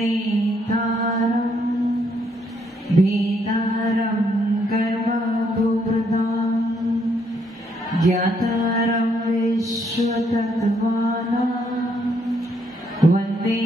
नेतारं भेदारं कर्मभूभृतां ज्ञातारं विश्वतत्त्वानां वन्दे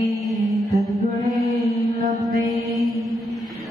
तद्गुणे लब्धे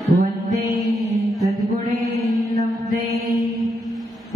वन्दे तद्गुणे लब्धे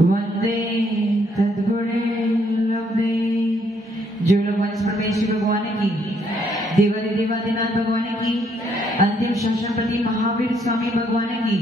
वन्दे तद्गुणे लब्धे। जो लोग वंश परमेश्वरी भगवान की देवादिदेवादिनाथ भगवान की अंतिम शासनपति महावीर स्वामी भगवान की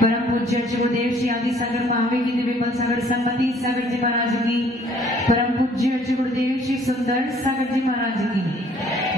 परम पूज्य गुरुदेव श्री आदि सागर महावीर की विमल सागर संपति सागर जी महाराज की परम पूज्य गुरुदेव श्री सुंदर सागर जी महाराज की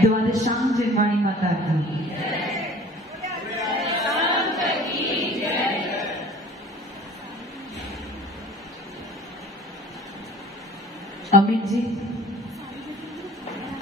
द्वादशांग जन्माणी माता की। अमित जी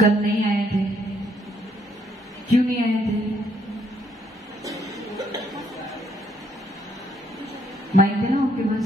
कल नहीं आए थे, क्यों नहीं आए थे? माइक थे ना आपके पास?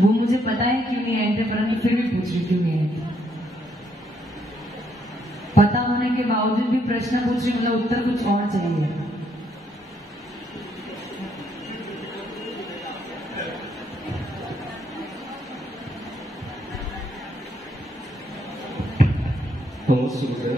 वो मुझे पता है क्यों नहीं आए थे, परंतु फिर भी पूछ रही क्यों नहीं आए थे। पता होने के बावजूद भी प्रश्न पूछ रही, मतलब उत्तर कुछ और चाहिए।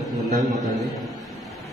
वंदना माता ने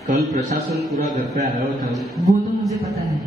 कल प्रशासन पूरा घर पे आया हुआ था, वो तो मुझे पता है,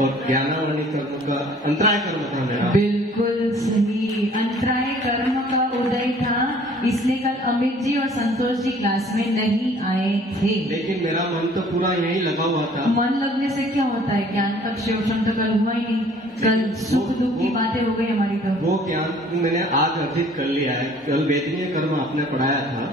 और ज्ञानावाणी कर्म का अंतराय कर्म था मेरा। बिल्कुल सही, अंतराय कर्म का उदय था, इसलिए कल अमित जी और संतोष जी क्लास में नहीं आए थे। लेकिन मेरा मन तो पूरा यही लगा हुआ था। मन लगने से क्या होता है? ज्ञान का शिवक्षण तो कल हुआ ही नहीं, कल सुख दुख की बातें हो गई हमारी। तो वो ज्ञान मैंने आज अर्जित कर लिया है। कल वेदनीय कर्म आपने पढ़ाया था,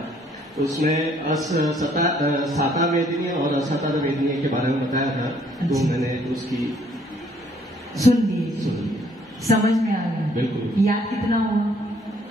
उसमें साता वेदनीय और असाता वेदनीय के बारे में बताया था। तो मैंने उसकी सुन ली, समझ में आ गया। बिल्कुल। याद कितना हुआ?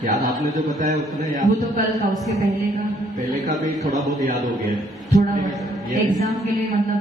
याद आपने जो बताया उतना याद। वो तो कल का, उसके पहले का भी थोड़ा बहुत याद हो गया। थोड़ा बहुत एग्जाम के लिए मतलब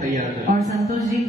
तैयार। और संतोष जी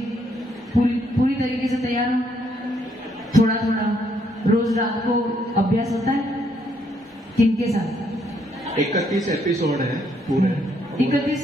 पूरी तरीके से तैयार हो? थोड़ा थोड़ा रोज रात को अभ्यास होता है? किनके साथ? 31 एपिसोड है पूरे। 31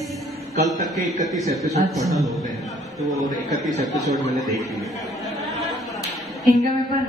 कल तक के 31 एपिसोड टोटल हो गए हैं, तो वो 31 एपिसोड मैंने देख लिए। इनका पेपर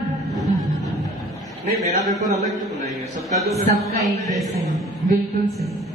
नहीं, मेरा पेपर अलग क्यों बनाएंगे? सबका एक जैसा है। बिल्कुल सही।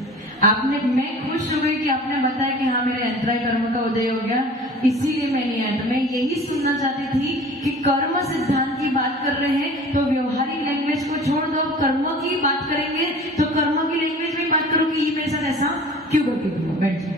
मैं खुश हो गई कि आपने बताया कि हाँ मेरे अंतराय कर्म का उदय हो गया, इसीलिए मैं नहीं आया। तो मैं यही सुनना चाहती थी कि कर्म सिद्धांत की बात कर रहे हैं तो व्यवहारिक लैंग्वेज को छोड़ दो, कर्म की बात करेंगे तो कर्म की लैंग्वेज में बात करो कि ये मेरे साथ ऐसा क्यों करके दिया। बैठ जाओ।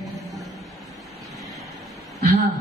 हाँ,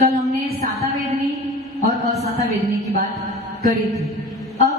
कल हमने साता वेदनी और असाता वेदनी की बात करी थी। अब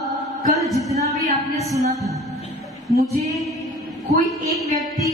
कल जितना भी आपने सुना था, मुझे कोई एक व्यक्ति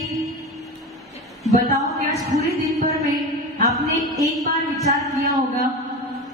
बताओ कि आज पूरे दिन भर में आपने एक बार विचार किया होगा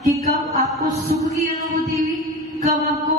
कि कब आपको सुख की अनुभूति हुई, कब आपको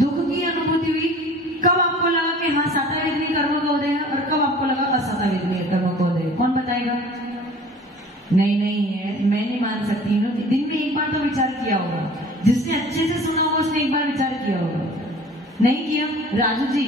दुख की अनुभूति हुई, कब आपको लगा कि हाँ साता वेदनी कर्म का उदय है, और कब आपको लगा असाता वेदनी कर्म का उदय है? कौन बताएगा? नहीं है, मैं नहीं मान सकती हूँ। दिन में एक बार तो विचार किया होगा, जिसने अच्छे से सुना होगा उसने एक बार विचार किया होगा। नहीं किया? राजू जी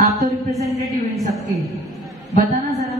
आप तो रिप्रेजेंटेटिव हैं सबके, बताना जरा।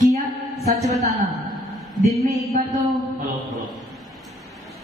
किया? सच बताना। दिन में एक बार तो।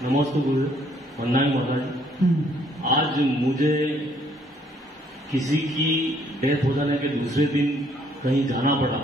नमस्ते गुरु, वंदना माता जी। आज मुझे किसी की डेथ हो जाने के दूसरे दिन कहीं जाना पड़ा।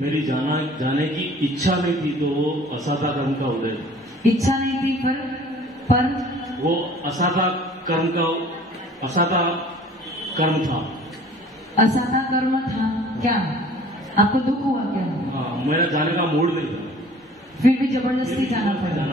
मेरी जाने की इच्छा नहीं थी, तो वो असाता कर्म का उदय। इच्छा नहीं थी पर वो असाता कर्म था। असाता कर्म था क्या? आपको दुख हुआ क्या? हाँ, मेरा जाने का मूड नहीं था, फिर भी जबरदस्ती जाना पड़ा।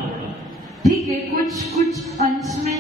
ठीक है, कुछ अंश में।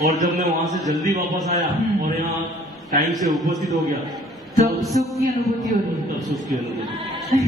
और जब मैं वहां से जल्दी वापस आया और यहाँ टाइम से उपस्थित हो गया, तो सुख की अनुभूति हो रही है। तब सुख की अनुभूति।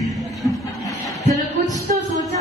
चलो कुछ तो सोचा।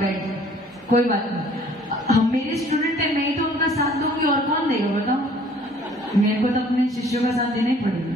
बैठ, कोई बात नहीं। हम मेरे स्टूडेंट है, मैं ही तो उनका साथ दूंगी, और कौन देगा बताओ? मेरे को तो अपने शिष्यों का साथ देना ही पड़ेगा।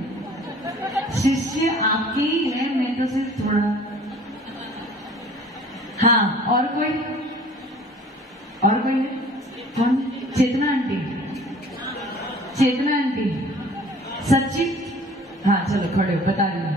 शिष्य आपके ही है, मैं तो सिर्फ थोड़ा। हाँ, और कोई है? कौन? चेतना आंटी, चेतना आंटी, सच्ची? हाँ चलो खड़े हो, बता रही हूँ।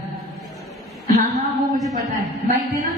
हाँ हाँ वो मुझे पता है, माइक देना।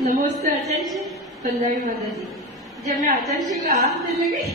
नमस्ते आचार्य जी, पंजाबी माता जी। जब मैं आचार्य जी का हाथ देने गई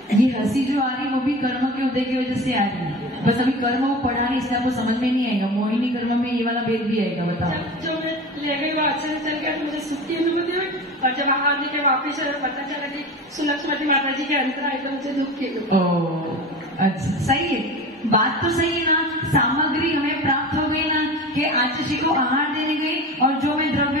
ये हंसी जो आ रही है वो भी कर्म के उदय की वजह से आ रही है। बस अभी कर्म वो पढ़ा नहीं, इसलिए आपको समझ में नहीं आएगा। मोहिनी कर्म में ये वाला भेद भी आएगा। बताओ। जो मैं ले गई वो अच्छे से चल गया, तो मुझे सुख की अनुभूति हुई, और जब वहां आने के वापिस पता चला कि सुलक्ष्मती माता जी के अंतर आए तो मुझे दुख की अनुभूति। अच्छा सही है, बात तो सही है ना। सामग्री हमें प्राप्त हो गई ना कि आचार्य को आहार देने गई और जो मैं द्रव्य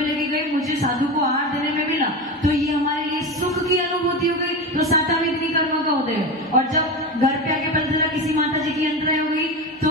लेके गई मुझे साधु को आहार देने में मिला, तो ये हमारे लिए सुख की अनुभूति हो गई। तो सातावेदनी कर्म का उदय। और जब घर पे आके पता चला किसी माता जी की अंतराय हो गई तो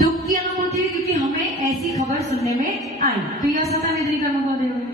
दुख की अनुभूति हुई, क्योंकि हमें ऐसी खबर सुनने में आई। तो यह सातावेदनी कर्म का उदय हो गई।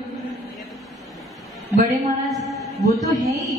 बड़े महाराज वो तो है ही।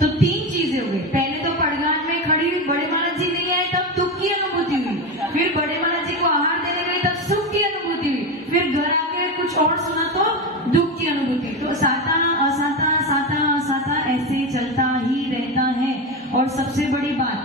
तो तीन चीजें हो गई। पहले तो पड़गान में खड़ी हुई, बड़े महाराज जी नहीं आए तब दुख की अनुभूति हुई। फिर बड़े महाराज जी को आहार देने गई तब सुख की अनुभूति हुई। फिर घर आके कुछ और सुना तो दुख की अनुभूति। तो साता असाता साता असाता ऐसे चलता ही रहता है। और सबसे बड़ी बात,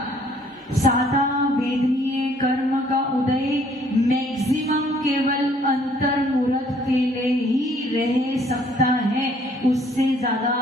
साता वेदनीय कर्म का उदय मैक्सिमम केवल अंतर मुहूर्त के लिए ही रह सकता है, उससे ज्यादा।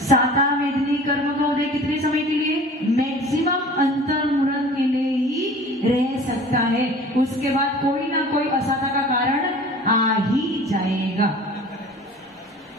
साता वेदनी कर्म का उदय कितने समय के लिए? मैक्सिमम अंतर मुहूर्त के लिए ही रह सकता है। उसके बाद कोई ना कोई असाता का कारण आ ही जाएगा।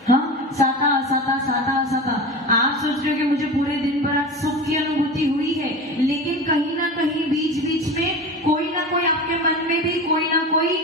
हाँ, साता असाता साता असाता। आप सोच रहे हो कि मुझे पूरे दिन भर आज सुख की अनुभूति हुई है, लेकिन कहीं ना कहीं बीच बीच में कोई ना कोई आपके मन में भी कोई ना कोई,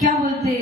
क्या बोलते,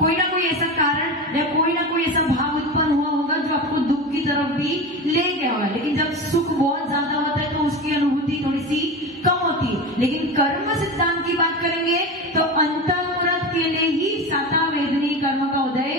कोई ना कोई ऐसा कारण या कोई ना कोई ऐसा भाव उत्पन्न हुआ होगा जो आपको दुख की तरफ भी ले गया होगा। लेकिन जब सुख बहुत ज्यादा होता है तो उसकी अनुभूति थोड़ी सी कम होती है। लेकिन कर्म सिद्धांत की बात करेंगे तो अंतर्मुहूर्त के लिए ही साता वेदनी कर्म का उदय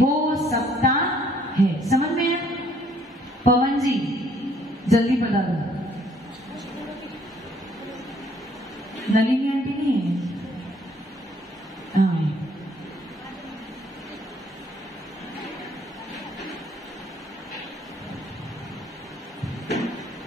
हो सकता है। समझ में है? पवन जी जल्दी बता दो। नलिनी आंटी नहीं है? हाँ,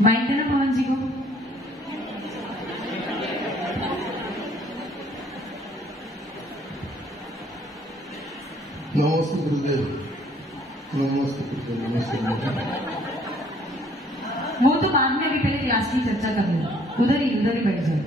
माइक देना पवन जी को। नमस्ते गुरुदेव। नमस्ते गुरुदेव। नमस्ते। वो तो बाद में, अभी पहले क्लास की चर्चा कर लो। उधर ही बैठ जाओ।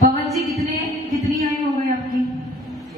पवन जी कितनी आयु हो गई आपकी?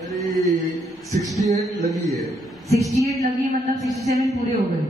मेरी 68 लगी है। 68 लगी है, मतलब 67 पूरे हो गए।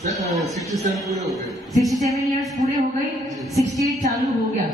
67 पूरे हो गए। 67 इयर्स पूरे हो गए, 68 चालू हो गया।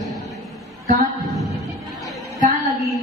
कहाँ लगी?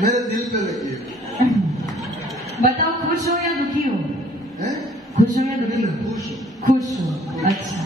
मेरे दिल पे लगी है। बताओ, खुश हो या दुखी हो? खुश हो या दुखी हो? खुश हो। अच्छा,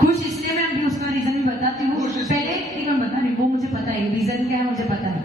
खुश इसलिए मैं अभी उसका रीजन भी बताती हूँ। पहले एक मैं बता रही, वो मुझे पता है रीजन क्या है, मुझे पता है।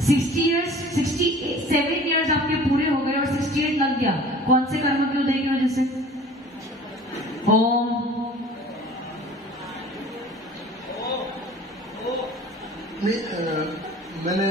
67 इयर्स आपके पूरे हो गए और 68 लग गया। कौन से कर्म के उदय की वजह से? ओम। मैंने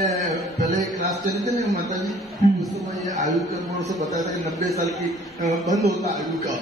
पहले क्लास चली थी ना माता जी, उस समय ये आयु कर्म से बताया था कि 90 साल की बंद होता है आयु का।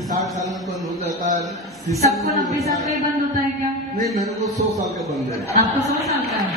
60 साल में बंद हो जाता है। सबको 90 साल का ही बंद होता है क्या? नहीं, मेरे को 100 साल का बंद है। आपको 100 साल का है?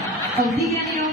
अवधि क्या नहीं हो?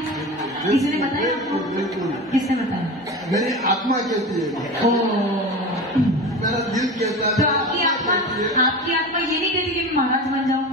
किसने बताया आपको? बिल्कुल। किसने बताया? मेरी आत्मा कहती है। ओ, मेरा दिल कहता है। तो आपकी आत्मा ये नहीं कहती कि महाराज बन जाओ?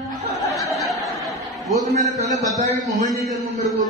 वो तो मैंने पहले बताया कि मोहिनी कर्म मेरे को।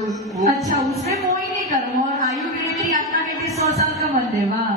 अच्छा, उसमें मोहिनी कर्म और आयु गिरती आत्मा कहती 100 साल का बंद है। वाह।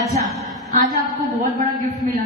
अच्छा, आज आपको बहुत बड़ा गिफ्ट मिला।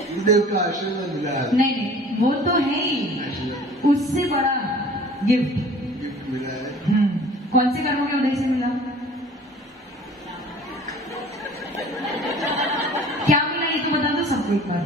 गुरुदेव का आशीर्वाद मिला है। नहीं, वो तो है ही, उससे बड़ा गिफ्ट मिला है। कौन से कर्मों के उदय से मिला? क्या मिला ये तो बता दो सबको एक बार।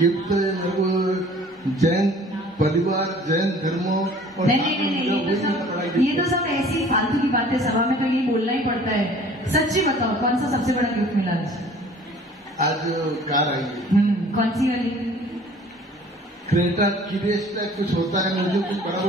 गिफ्ट मेरे को जैन परिवार, जैन धर्मों और नहीं, ये तो सब ऐसी फालतू की बातें, सभा में तो ये बोलना ही पड़ता है। सच्ची बताओ, कौन सा सबसे बड़ा गिफ्ट मिला आज? कार आई। कौन सी वाली? क्रेटा किरेस्टा कुछ होता है, मुझे कुछ बड़ा।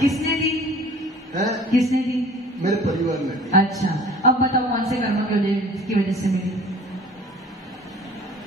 किसने दी? किसने दी? मेरे परिवार ने। अच्छा, अब बताओ कौन से कर्म की वजह से मिली?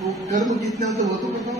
वो कर्म कितने होते वो तो बताओ।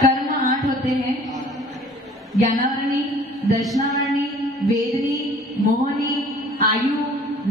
कर्म 8 होते हैं: ज्ञानावरणी, दर्शनावरणी, वेदनी, मोहनी, आयु,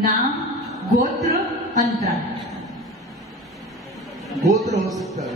नाम, गोत्र, अंतराल। गोत्र हो सकता है।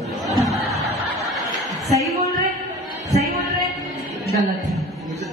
सही बोल रहे? सही बोल रहे? गलत है। मुझे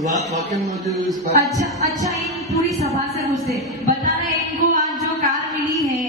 वाकई में मुझे इस बात। अच्छा, इन पूरी सभा से पूछते, बताना इनको आज जो कार मिली है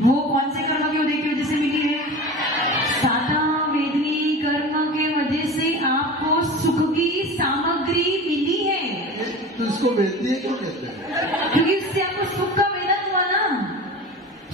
वो कौन से कर्म के उदय की वजह से मिली है? साता वेदनी कर्म के वजह से आपको सुख की सामग्री मिली है। तो इसको वेदनीय क्यों कहते हैं? क्योंकि इससे आपको सुख का वेदन हुआ ना।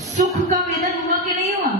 सुख का वेदन हुआ कि नहीं हुआ?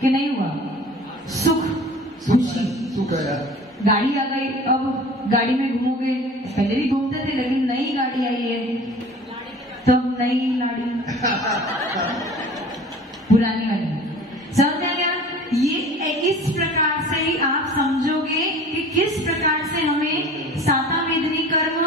कि नहीं हुआ? सुख, खुशी, सुख आया। गाड़ी आ गई, अब गाड़ी में घूमोगे। पहले भी घूमते थे, लेकिन नई गाड़ी आई है तो नई लाड़ी, पुरानी वाली। समझ में आ गया? ये इस प्रकार से ही आप समझोगे कि किस प्रकार से हमें साता वेदनी कर्म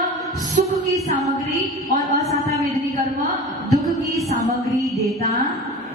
सुख की सामग्री और असाता वेदनी कर्म दुख की सामग्री देता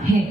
है।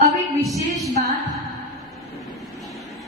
अब एक विशेष बात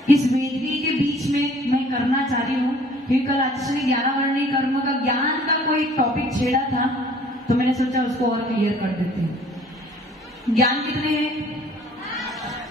इस वेदनी के बीच में मैं करना चाह रही हूँ, क्योंकि कल आचार्य ने ज्ञानावरणी कर्म का, ज्ञान का कोई टॉपिक छेड़ा था, तो मैंने सोचा उसको और क्लियर कर देते हैं। ज्ञान कितने हैं?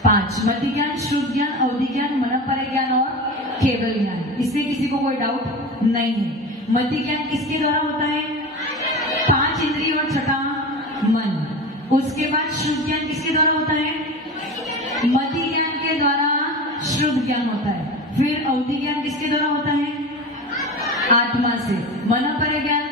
5। मति ज्ञान, शुद्ध ज्ञान, अवधि ज्ञान, मनःपरक ज्ञान और केवल ज्ञान। इसमें किसी को कोई डाउट नहीं है। मति ज्ञान किसके द्वारा होता है? 5 इंद्रिय और 6ठा मन। उसके बाद शुद्ध ज्ञान किसके द्वारा होता है? मति ज्ञान के द्वारा शुद्ध ज्ञान होता है। फिर अवधि ज्ञान किसके द्वारा होता है? आत्मा से। मनःपरक ज्ञान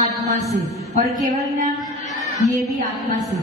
आत्मा से, और केवल ज्ञान ये भी आत्मा से।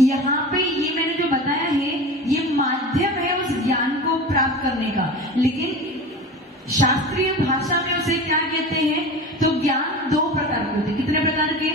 यहाँ पे ये मैंने जो बताया है ये माध्यम है उस ज्ञान को प्राप्त करने का, लेकिन शास्त्रीय भाषा में उसे क्या कहते हैं? तो ज्ञान 2 प्रकार के होते हैं। कितने प्रकार के?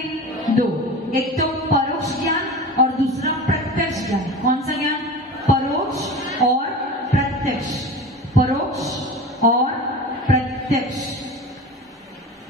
2। एक तो परोक्ष ज्ञान और दूसरा प्रत्यक्ष ज्ञान। कौन सा ज्ञान? परोक्ष और प्रत्यक्ष। परोक्ष और प्रत्यक्ष।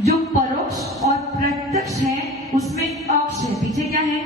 जो परोक्ष और प्रत्यक्ष है उसमें अक्ष है। पीछे क्या है?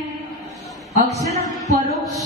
अक्ष है ना। परोक्ष,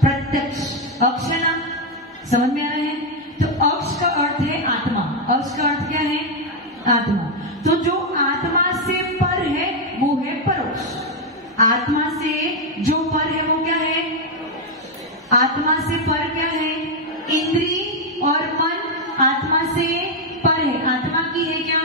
प्रत्यक्ष, अक्ष है ना। समझ में आ रहे हैं? तो अक्ष का अर्थ है आत्मा। अक्ष का अर्थ क्या है? आत्मा। तो जो आत्मा से पर है वो है परोक्ष। आत्मा से जो पर है वो क्या है? आत्मा से पर क्या है? इंद्री और मन आत्मा से पर है। आत्मा की है क्या?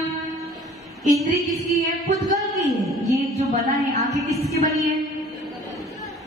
इंद्री किसकी है? पुद्गल की है। ये जो बना है, आंखें किसकी बनी है?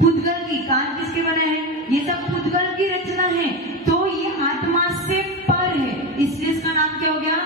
पुद्गल की। कान किसके बने हैं? ये सब पुद्गल की रचना है। तो ये आत्मा से पर है, इसलिए इसका नाम क्या हो गया?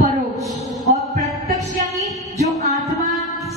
परोक्ष। और प्रत्यक्ष यानी जो आत्मा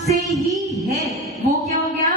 से ही है वो क्या हो गया?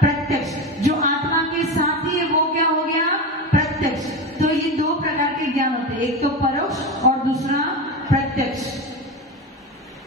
प्रत्यक्ष। जो आत्मा के साथ ही है वो क्या हो गया? प्रत्यक्ष। तो ये 2 प्रकार के ज्ञान होते हैं, एक तो परोक्ष और दूसरा प्रत्यक्ष।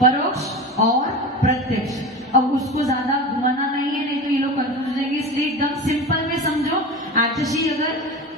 परोक्ष और प्रत्यक्ष। अब उसको ज्यादा घुमाना नहीं है, नहीं तो ये लोग कंफ्यूज हो जाएंगे, इसलिए एकदम सिंपल में समझो। आचार्य अगर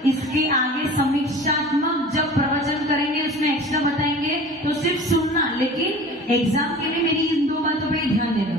इसके आगे समीक्षात्मक जब प्रवचन करेंगे उसमें एक्स्ट्रा बताएंगे तो सिर्फ सुनना, लेकिन एग्जाम के लिए मेरी इन 2 बातों पे ध्यान देना।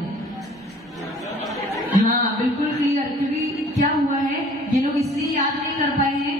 हाँ बिल्कुल क्लियर, क्योंकि क्या हुआ है ये लोग इसलिए याद नहीं कर पाए हैं।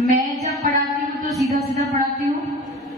मैं जब पढ़ाती हूँ तो सीधा सीधा पढ़ाती हूँ,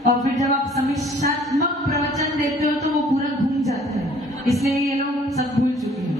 और फिर जब आप समीक्षात्मक प्रवचन देते हो तो वो पूरा घूम जाता है, इसलिए ये लोग सब भूल चुके हैं।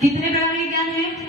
कितने प्रकार के ज्ञान है?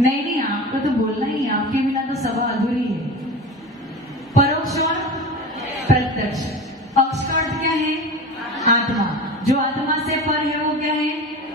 नहीं, आपको तो बोलना ही है, आपके बिना तो सभा अधूरी है। परोक्ष और प्रत्यक्ष। अक्ष का अर्थ क्या है? आत्मा। जो आत्मा से पर है वो क्या है?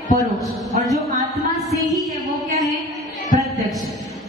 परोक्ष। और जो आत्मा से ही है वो क्या है? प्रत्यक्ष।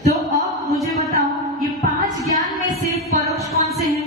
तो अब मुझे बताओ ये 5 ज्ञान में से परोक्ष कौन से हैं?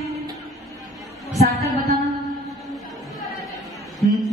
सार्थक बताना।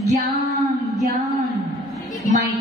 ज्ञान माइक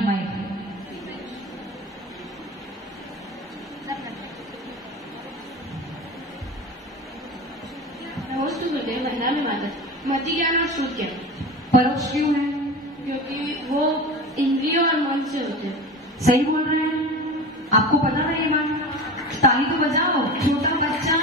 वस्तु होते हैं महिला में माता मति ज्ञान और शुद्ध ज्ञान परोक्ष क्यों है? क्योंकि वो इंद्रियों और मन से होते हैं। सही बोल रहे हैं, आपको पता है ये बात? ताली तो बजाओ। छोटा बच्चा,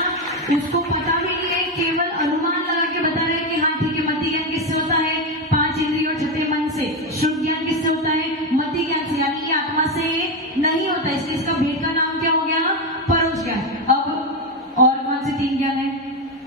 उसको पता भी नहीं है, केवल अनुमान लगा के बता रहे हैं कि हाँ ठीक है, मति ज्ञान किससे होता है? 5 इंद्रियों छठे मन से। शुद्ध ज्ञान किससे होता है? मति ज्ञान से, यानी ये आत्मा से नहीं होता, इसलिए इसका भेद का नाम क्या हो गया? परोक्ष ज्ञान। अब और कौन से 3 ज्ञान है?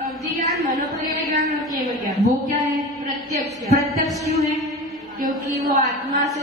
अवधि ज्ञान, मनोपर्याय ज्ञान और केवल ज्ञान। वो क्या है? प्रत्यक्ष ज्ञान। प्रत्यक्ष क्यों है? क्योंकि वो आत्मा से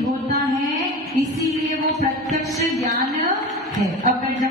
होता है, इसीलिए वो प्रत्यक्ष ज्ञान है। अब बैठ जाओ,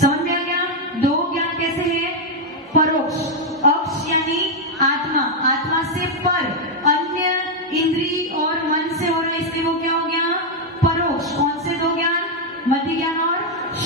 समझ में आ गया? 2 ज्ञान कैसे है? परोक्ष, अक्ष यानी आत्मा से पर, अन्य इंद्री और मन से हो रहा है, इसलिए वो क्या हो गया? परोक्ष। कौन से 2 ज्ञान? मति ज्ञान और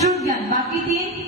शुद्ध ज्ञान। बाकी 3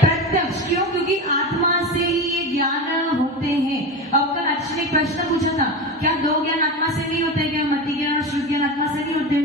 प्रत्यक्ष। क्यों? क्योंकि आत्मा से ही ये ज्ञान होते हैं। अब कल अच्छे ने एक प्रश्न पूछा था, क्या 2 ज्ञान आत्मा से नहीं होते? क्या मति ज्ञान और शुद्ध ज्ञान आत्मा से नहीं होते?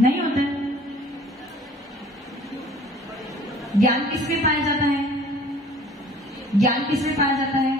नहीं होते। ज्ञान किसमें पाया जाता है? ज्ञान किसमें पाया जाता है?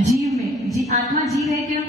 जीव में। आत्मा जीव है क्या?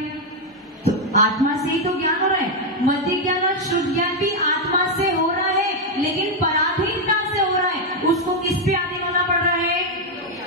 तो आत्मा से ही तो ज्ञान हो रहा है। मति ज्ञान और शुद्ध ज्ञान भी आत्मा से हो रहा है, लेकिन पराधीनता से हो रहा है। उसको किस पे अधीन होना पड़ रहा है?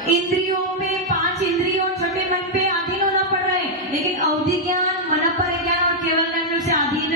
इंद्रियों पे, 5 इंद्रियों और छठे मन पे अधीन होना पड़ रहा है। लेकिन अवधि ज्ञान, मनोपर्याय ज्ञान और केवल ज्ञान से अधीन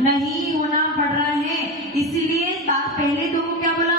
नहीं होना पड़ रहा है। इसीलिए पहले 2 को क्या बोला?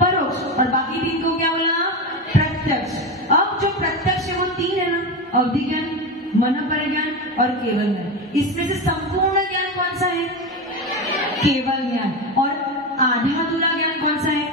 परोक्ष, और बाकी 3 को क्या बोला? प्रत्यक्ष। अब जो प्रत्यक्ष है वो 3 है ना, अवधि ज्ञान, मनोपर्याय ज्ञान और केवल ज्ञान। इसमें से संपूर्ण ज्ञान कौन सा है? केवल ज्ञान। और आधा अधूरा ज्ञान कौन सा है?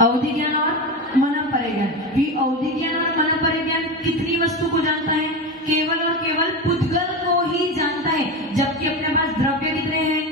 अवधि ज्ञान और मनोपर्याय ज्ञान। ये अवधि ज्ञान और मनोपर्याय ज्ञान कितनी वस्तु को जानता है? केवल और केवल पुद्गल को ही जानता है। जबकि अपने पास द्रव्य कितने हैं?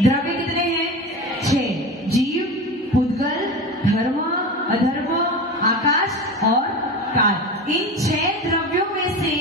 द्रव्य कितने हैं? 6। जीव, पुद्गल, धर्म, अधर्म, आकाश और काल। इन 6 द्रव्यों में से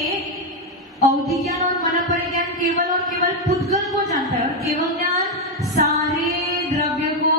अवधि ज्ञान और मनोपर्याय ज्ञान केवल और केवल पुद्गल को जानता है, और केवल ज्ञान सारे द्रव्य को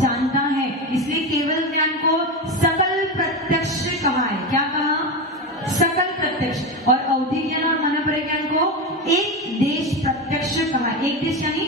जानता है। इसलिए केवल ज्ञान को सकल प्रत्यक्ष कहा है। क्या कहा? सकल प्रत्यक्ष। और अवधि ज्ञान और मनोपर्याय ज्ञान को एक देश प्रत्यक्ष कहा। एक देश यानी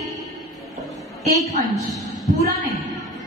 एक अंश, पूरा नहीं,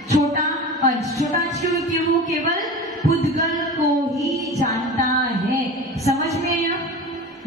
छोटा अंश। छोटा अंश क्योंकि वो केवल पुद्गल को ही जानता है। समझ में आया?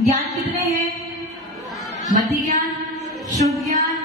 ज्ञान कितने हैं? मति ज्ञान, शुद्ध ज्ञान,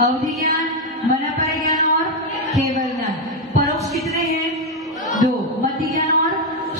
अवधि ज्ञान, मनोपर्याय ज्ञान और केवल ज्ञान। परोक्ष कितने हैं? 2, मति ज्ञान और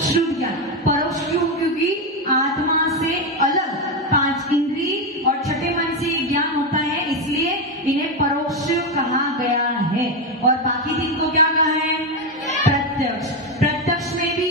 शुद्ध ज्ञान। परोक्ष क्यों? क्योंकि आत्मा से अलग 5 इंद्री और छठे मन से ज्ञान होता है, इसलिए इन्हें परोक्ष कहा गया है। और बाकी 3 को क्या कहा है? प्रत्यक्ष। प्रत्यक्ष में भी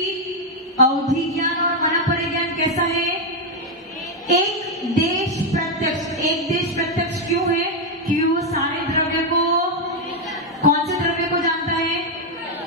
अवधि ज्ञान और मनोपर्याय ज्ञान कैसा है? एक देश प्रत्यक्ष। एक देश प्रत्यक्ष क्यों है? क्योंकि वो सारे द्रव्य को, कौन से द्रव्य को जानता है?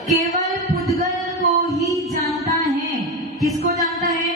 केवल पुद्गल को ही जानता है। किसको जानता है?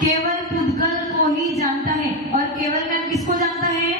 केवल पुद्गल को ही जानता है। और केवल ज्ञान किसको जानता है?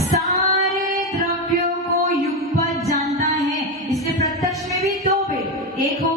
सारे द्रव्यों को युगपत जानता है। इसलिए प्रत्यक्ष में भी 2 भेद। एक हो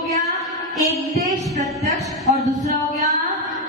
गया एक देश प्रत्यक्ष, और दूसरा हो गया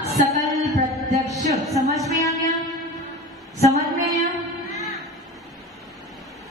सकल प्रत्यक्ष। समझ में आ गया? समझ में आया?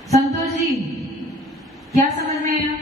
संतोष जी, क्या समझ में आया?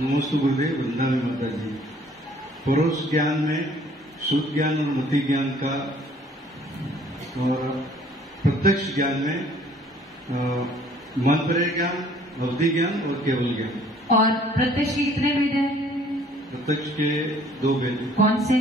नमस्ते गुरुदेव, वृंदावन माता जी। परोक्ष ज्ञान में शुद्ध ज्ञान और मति ज्ञान का, और प्रत्यक्ष ज्ञान में मनोपर्याय ज्ञान, अवधि ज्ञान और केवल ज्ञान। और प्रत्यक्ष के कितने भेद हैं? प्रत्यक्ष के 2 भेद। कौन से?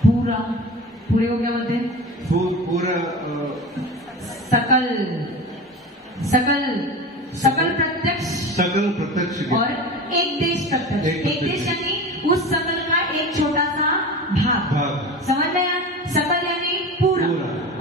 पूरा, पूरे हो क्या बोलते हैं? पूरा सकल सकल सकल प्रत्यक्ष सकल प्रत्यक्ष ज्ञान और एक देश प्रत्यक्ष। एक देश यानी उस सकल का एक छोटा सा भाग। समझ में आया? सकल यानी पूरा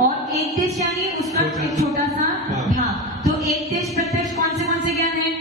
और एक देश यानी उसका एक छोटा सा भाग। तो एक देश प्रत्यक्ष कौन से ज्ञान है?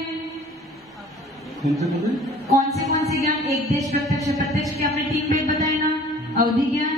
कौन से ज्ञान एक देश प्रत्यक्ष? प्रत्यक्ष के आपने 3 भेद बताए ना, अवधि ज्ञान,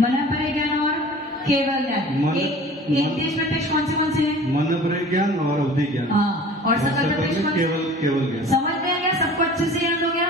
मनपरय ज्ञान और केवल ज्ञान। एक देश प्रत्यक्ष कौन से हैं? मनपरय ज्ञान और अवधि ज्ञान। हाँ, और सकल प्रत्यक्ष केवल ज्ञान। समझ में आ गया? सबको अच्छे से याद हो गया?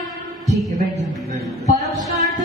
ठीक है, बैठ जाओ। परोक्ष का अर्थ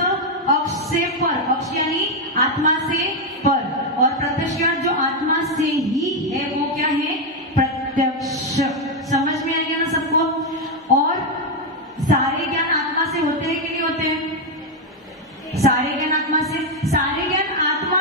अक्ष से पर, अक्ष यानी आत्मा से पर, और प्रत्यक्ष का अर्थ जो आत्मा से ही है वो क्या है? प्रत्यक्ष। समझ में आ गया ना सबको? और सारे ज्ञान आत्मा से होते हैं कि नहीं होते हैं? सारे ज्ञान आत्मा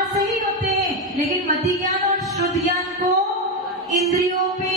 से ही होते हैं, लेकिन मति ज्ञान और शुद्ध ज्ञान को इंद्रियों पे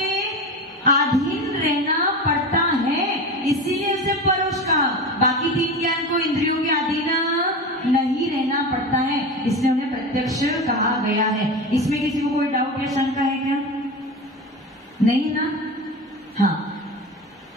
अधीन रहना पड़ता है, इसीलिए उसे परोक्ष कहा। बाकी 3 ज्ञान को इंद्रियों के अधीन नहीं रहना पड़ता है, इसलिए उन्हें प्रत्यक्ष कहा गया है। इसमें किसी को कोई डाउट या शंका है क्या? नहीं ना? हाँ,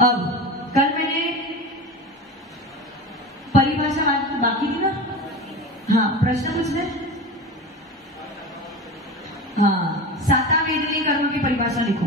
अब कल मैंने परिभाषा बाकी थी ना? हाँ, प्रश्न पूछ ले। हाँ, साता वेदनी कर्म की परिभाषा लिखो।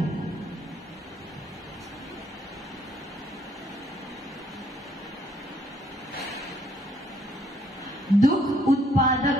दुख उत्पादक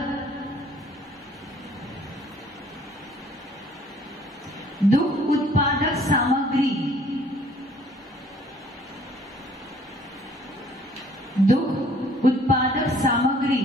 सामग्री, दुख उत्पादक सामग्री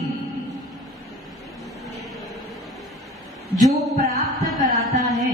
जो प्राप्त कराता है,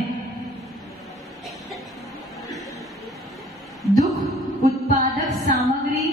दुख उत्पादक सामग्री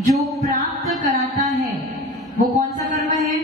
जो प्राप्त कराता है वो कौन सा कर्म है?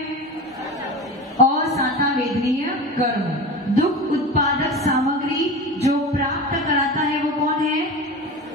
असाता वेदनीय कर्म। दुख उत्पादक सामग्री जो प्राप्त कराता है वो कौन है?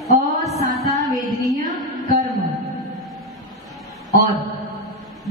असाता वेदनीय कर्म। और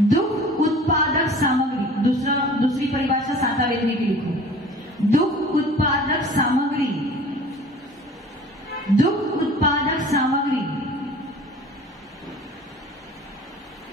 दुख उत्पादक सामग्री, दूसरी परिभाषा साता वेदनी की लिखो। दुख उत्पादक सामग्री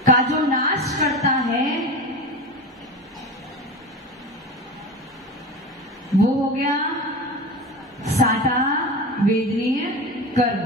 का जो नाश करता है वो हो गया साता वेदनीय कर्म।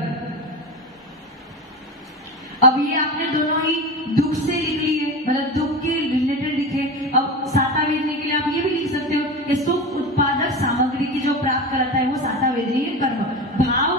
अब ये आपने दोनों ही दुख से लिख लिए, मतलब दुख के रिलेटेड लिखे। अब साता वेदनी के लिए आप ये भी लिख सकते हो कि सुख उत्पादक सामग्री की जो प्राप्त कराता है वो साता वेदनीय कर्म। भाव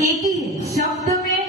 एक ही है, शब्द में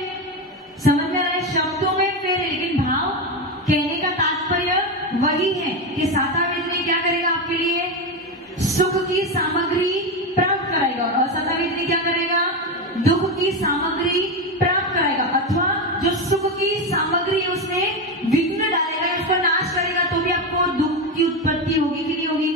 समझ में आ रहा है, शब्दों में फेर है, लेकिन भाव कहने का तात्पर्य वही है कि साता वेदनी क्या करेगा आपके लिए? सुख की सामग्री प्राप्त कराएगा, और असाता वेदनी क्या करेगा? दुख की सामग्री प्राप्त कराएगा, अथवा जो सुख की सामग्री उसने विघ्न डालेगा, उसका नाश करेगा, तो भी आपको दुख की उत्पत्ति होगी कि नहीं होगी?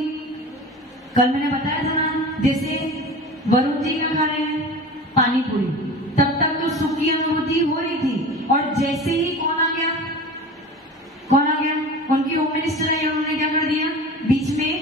कल मैंने बताया था ना, जैसे वरुण जी क्या खा रहे हैं? पानी पूरी। तब तक तो सुख की अनुभूति हो रही थी, और जैसे ही कौन आ गया? उनकी होम मिनिस्टर है, उन्होंने क्या कर दिया? बीच में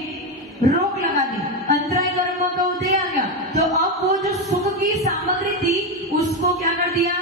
रोक लगा दी, अंतराय कर्मों का उदय आ गया। तो अब वो जो सुख की सामग्री थी उसको क्या कर दिया?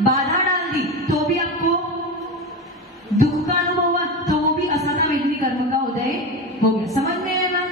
बाधा डाल दी, तो भी आपको दुख का अनुभव हुआ, तो वो भी असाता वेदनी कर्म का उदय हो गया। समझ में आएगा?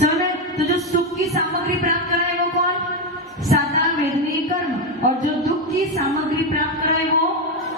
समझ में? तो जो सुख की सामग्री प्राप्त कराए वो कौन? साता वेदनी कर्म, और जो दुख की सामग्री प्राप्त कराए वो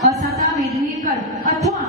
असाता वेदनी कर्म, अथवा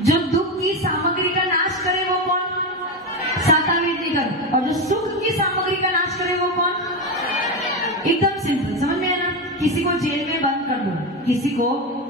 जो दुख की सामग्री का नाश करे वो कौन? साता वेदनी कर्म, और जो सुख की सामग्री का नाश करे वो कौन? एकदम सिंपल, समझ में आना? किसी को जेल में बंद कर दो, किसी को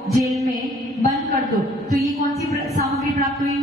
जेल में बंद कर दो, तो ये कौन सी सामग्री प्राप्त हुई?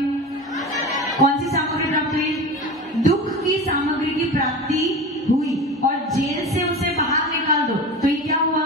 कौन सी सामग्री प्राप्त हुई? दुख की सामग्री की प्राप्ति हुई, और जेल से उसे बाहर निकाल दो, तो ये क्या हुआ?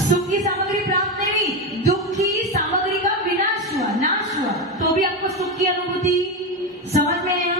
सुख की सामग्री प्राप्त नहीं हुई, दुख की सामग्री का विनाश हुआ, नाश हुआ, तो भी आपको सुख की अनुभूति समझ में आया?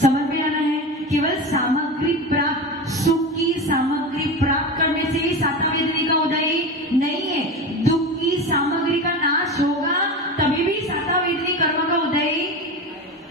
समझ में आना है? केवल सामग्री प्राप्त, सुख की सामग्री प्राप्त करने से ही साता वेदनी का उदय नहीं है, दुख की सामग्री का नाश होगा तभी भी साता वेदनी कर्म का उदय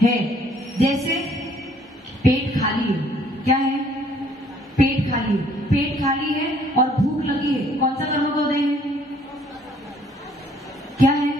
है। जैसे पेट खाली है, क्या है? पेट खाली है, पेट खाली है और भूख लगी है, कौन सा कर्म का उदय है? क्या है?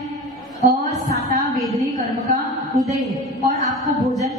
असाता वेदनी कर्म का उदय है। और आपको भोजन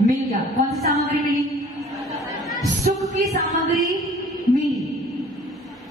मिल गया, कौन सी सामग्री मिली? सुख की सामग्री मिली।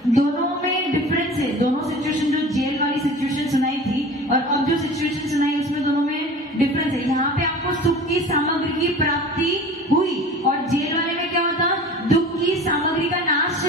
दोनों में डिफरेंस है, दोनों सिचुएशन, जो जेल वाली सिचुएशन सुनाई थी और अब जो सिचुएशन सुनाई उसमें दोनों में डिफरेंस है। यहाँ पे आपको सुख की सामग्री की प्राप्ति हुई और जेल वाले में क्या होता? दुख की सामग्री का नाश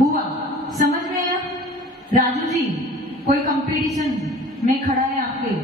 हुआ। समझ में आया? राजू जी, कोई कंपटीशन में खड़ा है आपके,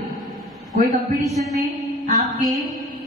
कोई कंपटीशन में आपके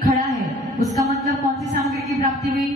खड़ा है, उसका मतलब कौन सी सामग्री की प्राप्ति हुई?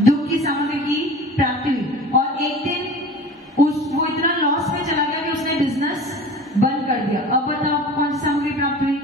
दुख की सामग्री की प्राप्ति हुई। और एक दिन वो इतना लॉस में चला गया कि उसने बिजनेस बंद कर दिया। अब बताओ आपको कौन सी सामग्री प्राप्त हुई?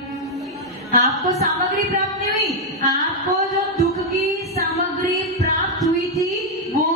आपको सामग्री प्राप्त नहीं हुई, आपको जो दुख की सामग्री प्राप्त हुई थी वो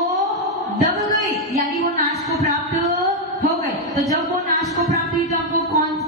दब गई, यानी वो नाश को प्राप्त हो गई। तो जब वो नाश को प्राप्त हुई तो आपको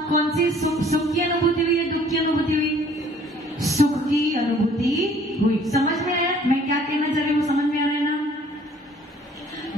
कौन सी सुख की अनुभूति हुई या दुख की अनुभूति हुई? सुख की अनुभूति हुई। समझ में आया मैं क्या कहना चाह रही हूँ? समझ में आ रहा है ना?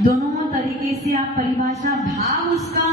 दोनों तरीके से आप परिभाषा, भाव उसका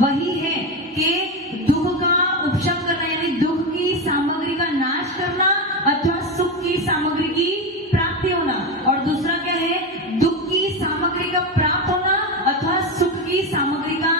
वही है कि दुख का उपशम करना, यानी दुख की सामग्री का नाश करना अथवा सुख की सामग्री की प्राप्ति होना। और दूसरा क्या है? दुख की सामग्री का प्राप्त होना अथवा सुख की सामग्री का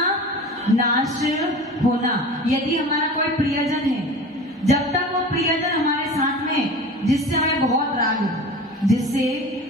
नाश होना। यदि हमारा कोई प्रियजन है, जब तक वो प्रियजन हमारे साथ में, जिससे हमें बहुत राग है, जिससे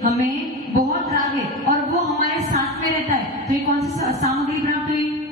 हमें बहुत राग है और वो हमारे साथ में रहता है, तो ये कौन सी सामग्री प्राप्त हुई?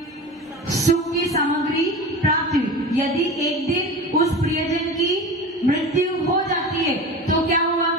सुख की सामग्री प्राप्त हुई। यदि एक दिन उस प्रियजन की मृत्यु हो जाती है तो क्या हुआ?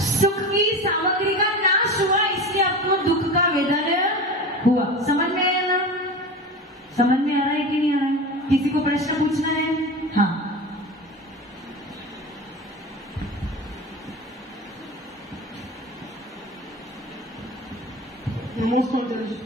सुख की सामग्री का नाश हुआ, इसलिए आपको दुख का वेदन हुआ। समझ में आया ना? समझ में आ रहा है कि नहीं आ रहा है? किसी को प्रश्न पूछना है? हाँ, नमस्कार जी।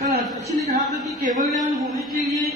कल अच्छी ने कहा था कि केवल ज्ञान होने के लिए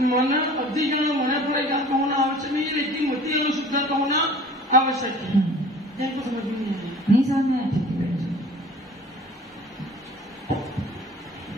मन अवधि ज्ञान और मन पर ज्ञान का होना आवश्यक नहीं है, लेकिन मति और शुद्ध का होना आवश्यक है। इनको समझ में नहीं आया? नहीं समझ में आया?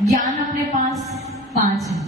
ज्ञान अपने पास 5 है।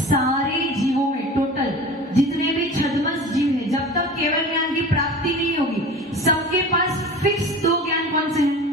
सारे जीवों में टोटल जितने भी छद्मस जीव हैं, जब तक केवल ज्ञान की प्राप्ति नहीं होगी, सबके पास फिक्स 2 ज्ञान कौन से हैं?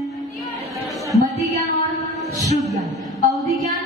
मति ज्ञान और शुद्ध ज्ञान। अवधि ज्ञान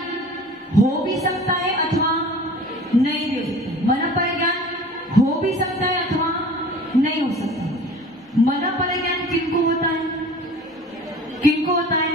हो भी सकता है अथवा नहीं भी हो सकता। मन पर ज्ञान हो भी सकता है अथवा नहीं हो सकता। मन पर ज्ञान किनको होता है? किनको होता है?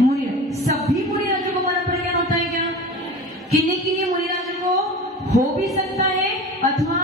मुनिराज। सभी मुनिराजों को मन पर ज्ञान होता है क्या? किन्हीं किन्हीं मुनिराजों को हो भी सकता है अथवा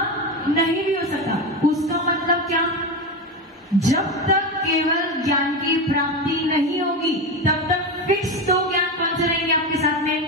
नहीं भी हो सकता। उसका मतलब क्या? जब तक केवल ज्ञान की प्राप्ति नहीं होगी तब तक फिक्स 2 ज्ञान कौन से रहेंगे आपके साथ में?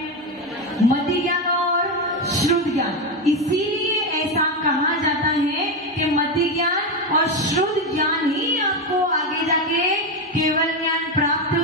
मति ज्ञान और श्रुत ज्ञान। इसीलिए ऐसा कहा जाता है कि मति ज्ञान और श्रुत ज्ञान ही आपको आगे जाके केवल ज्ञान प्राप्त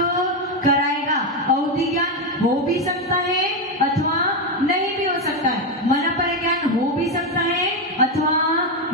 कराएगा। अवधि ज्ञान हो भी सकता है अथवा नहीं भी हो सकता है। मन पर ज्ञान हो भी सकता है अथवा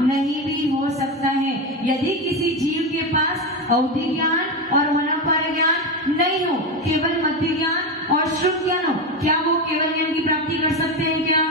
नहीं भी हो सकता है। यदि किसी जीव के पास अवधि ज्ञान और मन पर ज्ञान नहीं हो, केवल मति ज्ञान और श्रुत ज्ञान हो, क्या वो केवल ज्ञान की प्राप्ति कर सकते हैं क्या?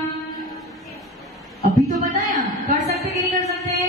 अभी तो बताया, कर सकते कि नहीं कर सकते?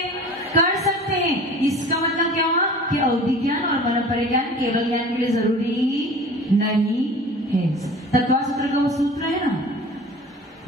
कर सकते हैं। इसका मतलब क्या हुआ कि अवधि ज्ञान और मन पर ज्ञान केवल ज्ञान के लिए जरूरी नहीं है। तत्व सूत्र का वो सूत्र है ना,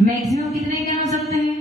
मैक्सिमम कितने ज्ञान हो सकते हैं?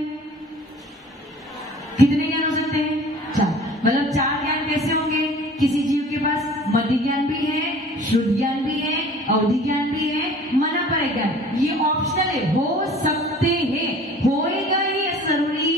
कितने ज्ञान हो सकते हैं? 4। मतलब 4 ज्ञान कैसे होंगे? किसी जीव के पास मति ज्ञान भी है, शुद्ध ज्ञान भी है, अवधि ज्ञान भी है, मन पर ज्ञान। ये ऑप्शनल है, हो सकते हैं, होएगा ही जरूरी।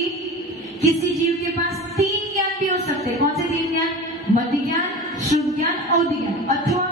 किसी जीव के पास 3 ज्ञान भी हो सकते हैं। कौन से 3 ज्ञान? मति ज्ञान, शुद्ध ज्ञान, अवधि ज्ञान, अथवा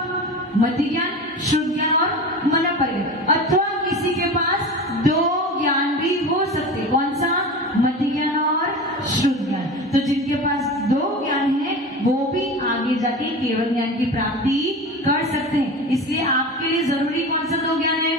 मति ज्ञान, शुद्ध ज्ञान और मन पर ज्ञान। अथवा किसी के पास 2 ज्ञान भी हो सकते। कौन सा? मति ज्ञान और शुद्ध ज्ञान। तो जिनके पास 2 ज्ञान है वो भी आगे जाके केवल ज्ञान की प्राप्ति कर सकते हैं। इसलिए आपके लिए जरूरी कौन सा 2 ज्ञान है?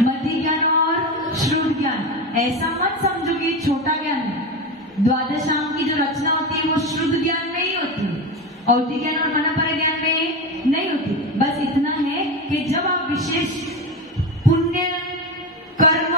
मति ज्ञान और शुद्ध ज्ञान। ऐसा मत समझो कि छोटा ज्ञान है। द्वादशांग की जो रचना होती है वो शुद्ध ज्ञान में ही होती है, अवधि ज्ञान और मनपर ज्ञान में नहीं होती। बस इतना है कि जब आप विशेष पुण्य कर्म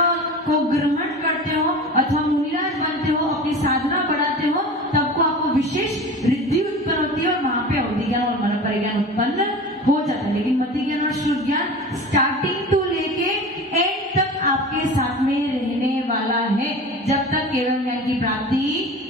को ग्रहण करते हो अथवा मुनिराज बनते हो, अपनी साधना बढ़ाते हो, तब को आपको विशेष रिद्धि उत्पन्न होती है और वहां पे अवधि ज्ञान और मनपर ज्ञान उत्पन्न हो जाता है। लेकिन मति ज्ञान और शुद्ध ज्ञान स्टार्टिंग टू लेके एंड तक आपके साथ में रहने वाला है, जब तक केवल ज्ञान की प्राप्ति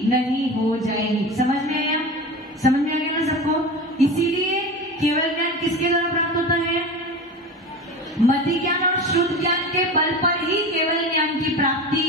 नहीं हो जाएगी। समझ में आया? समझ में आ गया ना सबको? इसीलिए केवल ज्ञान किसके द्वारा प्राप्त होता है? मति ज्ञान और शुद्ध ज्ञान के बल पर ही केवल ज्ञान की प्राप्ति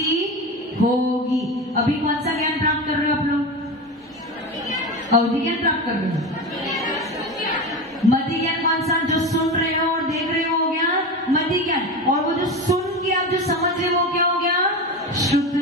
होगी। अभी कौन सा ज्ञान प्राप्त कर रहे हो आप लोग? अवधि ज्ञान प्राप्त कर रहे हो। मति ज्ञान कौन सा? जो सुन रहे हो और देख रहे हो गया मति ज्ञान, और वो जो सुन के आप जो समझ रहे हो क्या हो गया? शुद्ध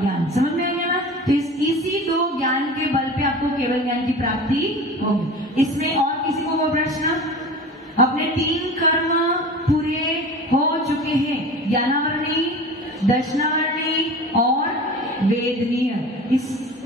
ज्ञान। समझ में आ गया ना? तो इसी दो ज्ञान के बल पे आपको केवल ज्ञान की प्राप्ति होगी। इसमें और किसी को वो प्रश्न? अपने 3 कर्म पूरे हो चुके हैं, ज्ञानावरणी, दर्शनावरणी और वेदनीय। इस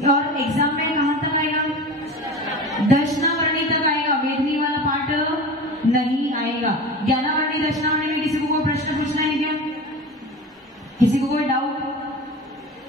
और एग्जाम में कहां तक आएगा? दर्शनावरणी तक आएगा, वेदनीय वाला पार्ट नहीं आएगा। ज्ञानावरणी दर्शनावरणी में किसी को कोई प्रश्न पूछना है क्या? किसी को कोई डाउट?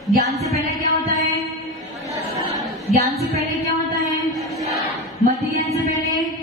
ज्ञान से पहले क्या होता है? ज्ञान से पहले क्या होता है? मति ज्ञान से पहले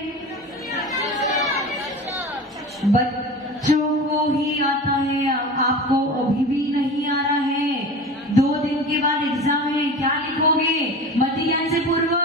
बच्चों को ही आता है, आपको अभी भी नहीं आ रहा है। 2 दिन के बाद एग्जाम है, क्या लिखोगे? मति ज्ञान से पूर्व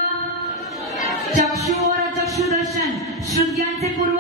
चक्षु और अचक्षु दर्शन, शुद्ध ज्ञान से पूर्व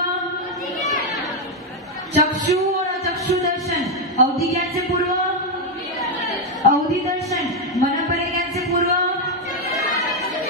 चक्षु और अचक्षु दर्शन, अवधि ज्ञान से पूर्व अवधि दर्शन, मनपर ज्ञान से पूर्व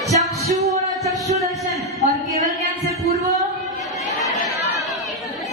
चक्षु और अचक्षु दर्शन, और केवल ज्ञान से पूर्व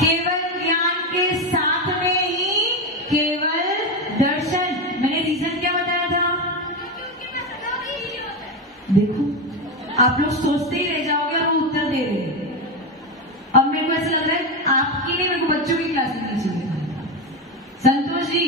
केवल ज्ञान के साथ में ही केवल दर्शन। मैंने रीजन क्या बताया था? देखो आप लोग सोचते ही रह जाओगे और वो उत्तर दे रहे हैं। अब मेरे को ऐसा लग रहा है आपके लिए मेरे को बच्चों की क्लास लेनी चाहिए। संतोष जी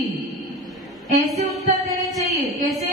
ऐसे उत्तर देने चाहिए। कैसे?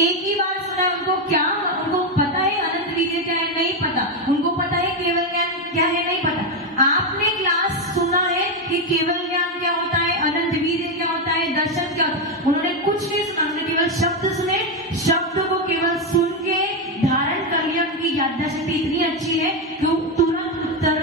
एक ही बार सुना उनको, क्या उनको पता है अनंत वीर्य क्या है? नहीं पता। उनको पता है केवल ज्ञान क्या है? नहीं पता। आपने क्लास सुना है कि केवल ज्ञान क्या होता है, अनंत वीर्य क्या होता है, दर्शन क्या होता है, उन्होंने कुछ नहीं सुना। उन्होंने केवल शब्द सुने, शब्द को केवल सुन के धारण कर लिया। उनकी याददाश्त इतनी अच्छी है कि वो तुरंत उत्तर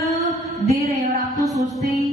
दे रहे हैं, और आप तो सोचते ही।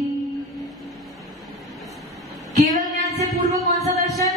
केवल ज्ञान से पूर्व कौन सा दर्शन?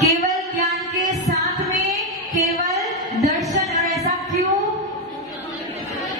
केवल ज्ञान के साथ में केवल दर्शन। और ऐसा क्यों?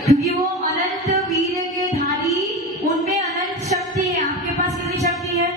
क्योंकि वो अनंत वीर्य के धारी, उनमें अनंत शक्ति है। आपके पास कितनी शक्ति है?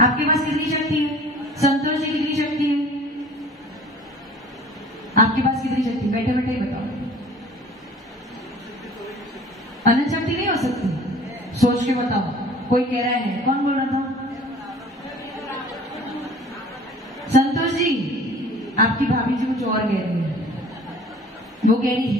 आपके पास कितनी शक्ति है? संतोष जी कितनी शक्ति है? आपके पास कितनी शक्ति? बैठे बैठे ही बताओ। अनंत शक्ति नहीं हो सकती? सोच के बताओ। कोई कह रहा है? कौन बोल रहा था? संतोष जी, आपकी भाभी जी कुछ और कह रही है। वो कह रही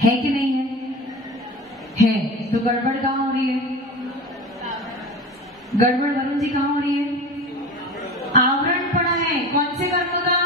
है कि नहीं है? है। तो गड़बड़ कहाँ हो रही है? गड़बड़ वरुण जी कहाँ हो रही है? आवरण पड़ा है। कौन से कर्म का?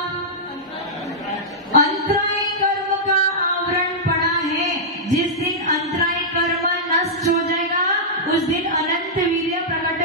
अंतराय कर्म का आवरण पड़ा है। जिस दिन अंतराय कर्म नष्ट हो जाएगा उस दिन अनंत वीर्य प्रकट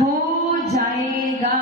हो जाएगा।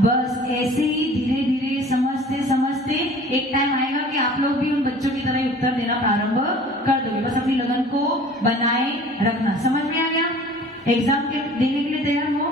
बस ऐसे ही धीरे धीरे समझते समझते एक टाइम आएगा कि आप लोग भी उन बच्चों की तरह उत्तर देना प्रारंभ कर दोगे। बस अपनी लगन को बनाए रखना। समझ में आ गया? एग्जाम के देने के लिए तैयार हो?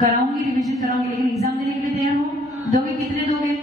कराऊंगी, रिवीजन कराऊंगी, लेकिन एग्जाम देने के लिए तैयार हो? दोगे? कितने दोगे?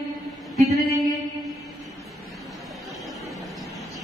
कितने देंगे?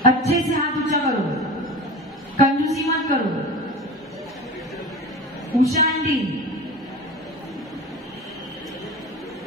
अच्छे से हाथ ऊंचा करो, कंजूसी मत करो। उषा आंटी,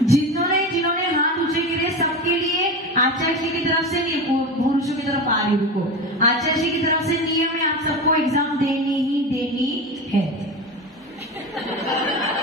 जिन्होंने हाथ ऊंचे गिरे सबके लिए आचार्य जी की तरफ से नहीं, पुरुषों की तरफ आ रही रुको, आचार्य जी की तरफ से नियम है आप सबको एग्जाम देनी ही देनी है।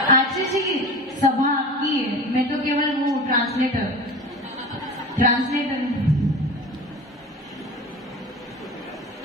आचार्य जी की सभा आपकी है, मैं तो केवल वो ट्रांसलेटर।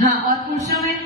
हाँ, और पुरुषों में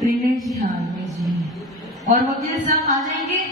दिनेश जी, हाँ दिनेश जी, और वकील साहब आ जाएंगे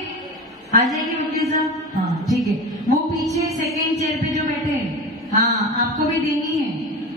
वकील साहब? हाँ ठीक है, वो पीछे सेकेंड चेयर पे जो बैठे हैं, हाँ आपको भी देनी है।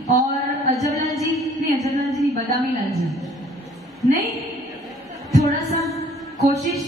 और अजहरलाल जी नहीं, बदामी लाल जी नहीं, थोड़ा सा कोशिश,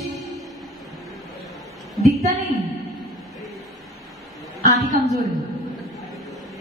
दिखता नहीं, आंखें कमजोर है।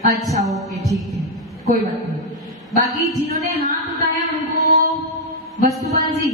अच्छा ओके ठीक है, कोई बात नहीं। बाकी जिन्होंने हाथ उठाया उनको वस्तुपाल जी,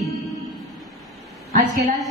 आज कैलाश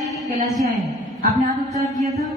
जी आए, आपने हाथ उठा किया था,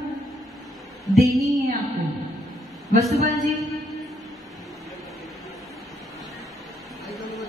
देनी है आपको। वस्तुपाल जी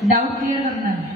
डाउट क्लियर करना है।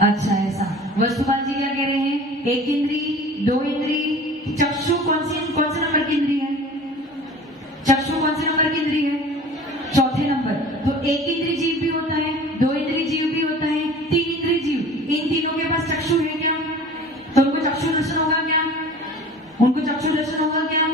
अच्छा ऐसा, वस्तुपाल जी क्या कह रहे हैं? एक इंद्री, दो इंद्री, चक्षु कौन से नंबर की इंद्री है? चक्षु कौन से नंबर की इंद्री है? चौथे नंबर। तो एक इंद्री जीव भी होता है, दो इंद्री जीव भी होता है, तीन इंद्री जीव। इन तीनों के पास चक्षु है क्या? तो उनको चक्षु दर्शन होगा क्या? उनको चक्षु दर्शन होगा क्या?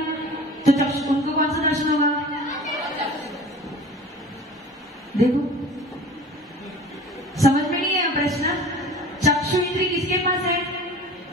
तो चक्षु उनको कौन सा दर्शन होगा? देखो समझ में नहीं है प्रश्न। चक्षु इंद्री किसके पास है?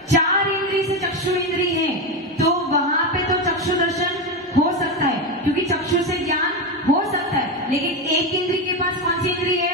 चार इंद्री से चक्षु इंद्री है, तो वहां पे तो चक्षु दर्शन हो सकता है, क्योंकि चक्षु से ज्ञान हो सकता है। लेकिन एक इंद्री के पास कौन सी इंद्री है?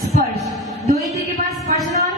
स्पर्श। दो इंद्री के पास स्पर्श और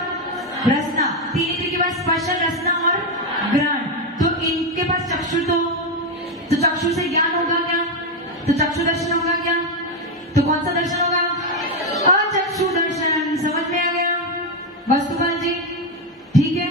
रसना, तीन इंद्री के पास स्पर्श, रसना और ग्रहण। तो इनके पास चक्षु तो चक्षु से ज्ञान होगा क्या? तो चक्षु दर्शन होगा क्या? तो कौन सा दर्शन होगा? अचक्षु दर्शन। समझ में आ गया वस्तुपाल जी? ठीक है,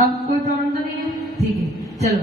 अब कोई प्रॉब्लम तो नहीं है? ठीक है, चलो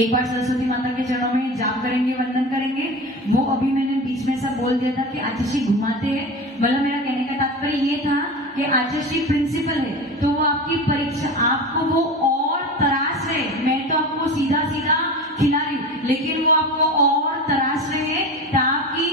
एक बार सरस्वती माता के चरणों में जाप करेंगे, वंदन करेंगे। वो अभी मैंने बीच में सब बोल दिया था कि आचार्य घुमाते हैं, मतलब मेरा कहने का तात्पर्य ये था कि आचार्य प्रिंसिपल है, तो वो आपकी परीक्षा, आपको वो और तराश रहे। मैं तो आपको सीधा सीधा खिला रही हूँ, लेकिन वो आपको और तराश रहे हैं ताकि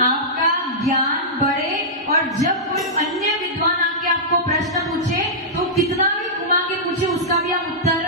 आपका ज्ञान बढ़े। और जब कोई अन्य विद्वान आके आपको प्रश्न पूछे तो कितना भी घुमा के पूछे उसका भी आप उत्तर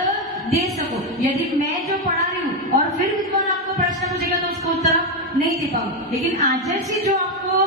दे सको। यदि मैं जो पढ़ा रही हूँ और फिर विद्वान आपको प्रश्न पूछेगा तो उसको उत्तर नहीं दे पाऊंगी, लेकिन आचार्य जो आपको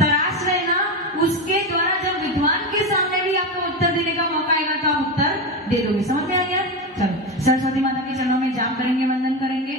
तराश रहे ना, उसके द्वारा जब विद्वान के सामने भी आपको उत्तर देने का मौका आएगा तो आप उत्तर दे दोगे। समझ में आ गया? चलो सरस्वती माता के चरणों में जाप करेंगे, वंदन करेंगे।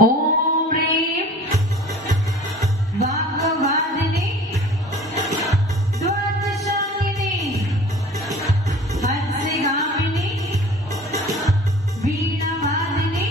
ओम ह्रीं वाग्वादिनी ध्वजशालिनी हंसगामिनी वीणावादिनी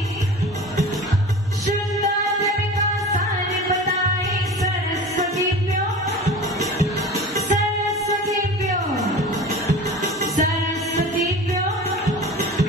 शुद्धात्मिका सारपदायि सरस्वतीभ्यो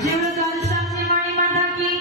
जय बोलो कालशास्त्री वाणी माता की।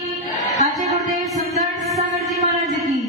आचार्य गुरुदेव सुंदर सागर जी महाराज की।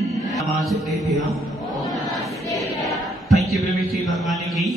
पंचप्रवेशी भगवान की,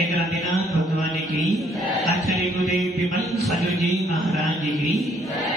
एकरादिनाथ भगवान की, आचार्य गुरुदेव विमल सागर जी महाराज की,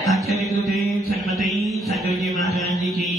आचार्य गुरुदेव सन्मति सागर जी महाराज की,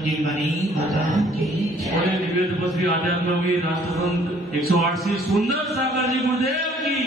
जीवनी माता की। बड़े दिव्य तपस्वी आध्यात्मिक राष्ट्रसंत 108 सुंदर सागर जी गुरुदेव की,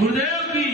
गुरुदेव की,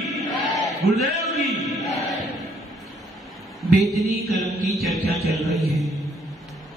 गुरुदेव की। वेदनी कर्म की चर्चा चल रही है।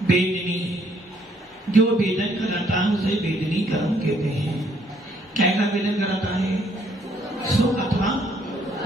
वेदनी जो वेदन कराता है उसे वेदनी कर्म कहते हैं। क्या का वेदन कराता है? सुख अथवा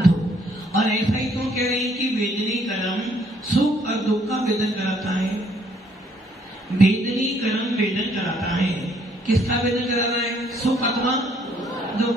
दुख। और ऐसा ही तो कह रहे हैं कि वेदनी कर्म सुख और दुख का वेदन कराता है। वेदनी कर्म वेदन कराता है। किसका वेदन कराना है? सुख अथवा दुख।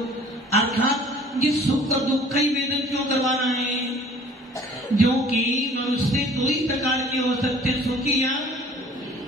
अर्थात जिस सुख और दुख का ही वेदन क्यों करवाना है? जो कि मनुष्य दो ही प्रकार के हो सकते हैं, सुखी या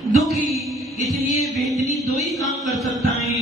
दुखी। इसलिए वेदनी दो ही काम कर सकता है,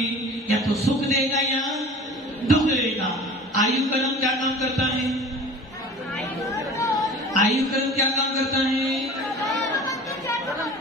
या तो सुख देगा या दुख देगा। आयु कर्म क्या काम करता है? आयु कर्म क्या काम करता है?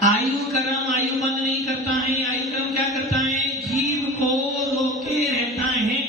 आयु कर्म आयु बंद नहीं करता है। आयु कर्म क्या करता है? जीव को रोके रहता है।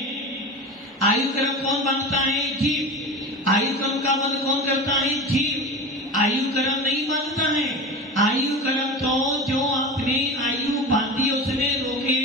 आयु कर्म कौन बांधता है? जीव। आयु कर्म का बंद कौन करता है? जीव। आयु कर्म नहीं बांधता है। आयु कर्म तो जो अपने आयु बांधी उसमें रोके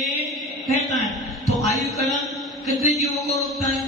रहता है। तो आयु कर्म कितने जीवों को रोकता है?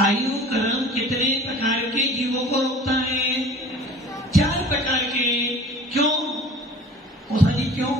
आयु कर्म कितने प्रकार के जीवों को रोकता है? 4 क्यों कोसा जी क्यों?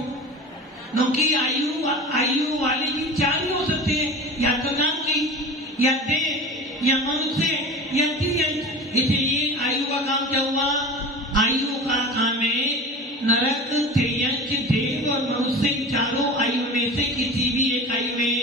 क्योंकि आयु वाले की चार ही हो सकते हैं, या तो नाम की, या देह, या मनुष्य, या तिर्यंत। इसलिए आयु का काम क्या हुआ? आयु का काम है नरक, तिर्यंत, देव और मनुष्य, चारों आयु में से किसी भी एक आयु में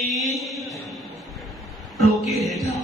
रोके रह जाओ।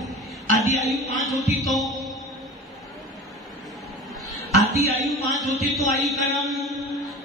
आदि आयु 5 होती तो आयु कर्म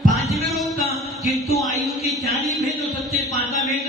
5 में रोकता, किंतु आयु के 4 ही भेद हो सकते, 5वां भेद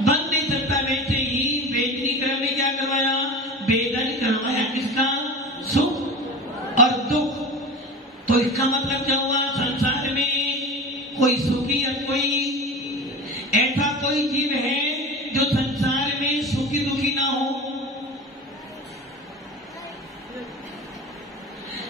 बन नहीं सकता। वैसे ही वेदनी कर्म ने क्या करवाया? वेदन करवाया किसका? सुख और दुख। तो इसका मतलब क्या हुआ? संसार में कोई सुखी या ऐसा कोई जीव है जो संसार में सुखी दुखी ना हो?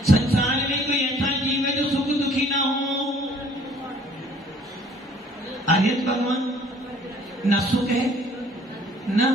संसार में कोई ऐसा जीव है जो सुख दुखी ना हो? आर्यत भगवान न सुख है न,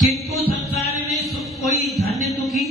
किंतु संसार में सुख, कोई धन्य दुखी,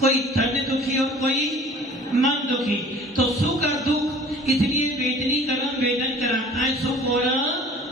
कोई धन्य दुखी और कोई मन दुखी। तो सुख और दुख, इसलिए वेदनी कर्म वेदन कराता है सुख और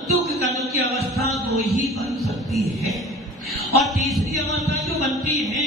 दुख का। दुख की अवस्था 2 ही बन सकती है, और तीसरी अवस्था जो बनती है,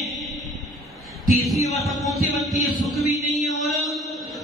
तीसरी अवस्था कौन सी बनती है? सुख भी नहीं है और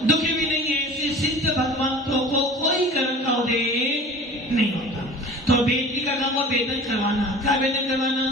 दुख भी नहीं है। ऐसे सिद्ध भगवंतों को कोई कर्म का उदय नहीं होता। तो वेदनी का काम वो वेदन करवाना। क्या वेदन करवाना?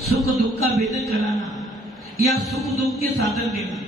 सुख दुख का वेदन कराना, या सुख दुख के साधन देना।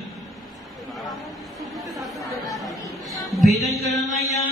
वेदन कराना या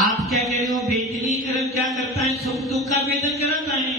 आप क्या कह रहे हो? वेदनी कर्म क्या करता है? सुख दुख का वेदन कराता है।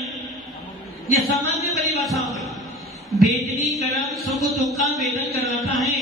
यह सामान्य परिभाषा हो गई। वेदनी कर्म सुख दुख का वेदन कराता है।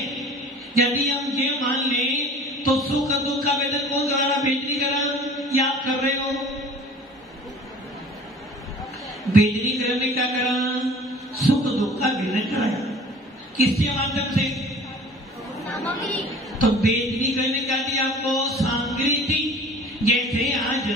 यदि हम ये मान लें तो सुख दुख का वेदन कौन करा रहा? वेदनी कर्म, या आप कर रहे हो? वेदनी कर्म ने क्या करा? सुख दुख का वेदन कराया। किसके माध्यम से? तो वेदनी कर्म ने क्या दिया आपको? सामग्री दी। जैसे आज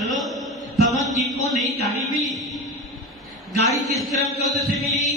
पवन जी को नई गाड़ी मिली। गाड़ी किस कर्म के वजह से मिली?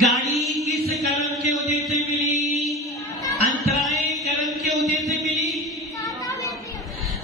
गाड़ी किस कर्म के वजह से मिली? अंतराय कर्म के वजह से मिली।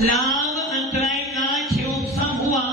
लाभ अंतराय का क्षयोपशम हुआ,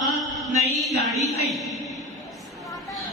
नई गाड़ी आई।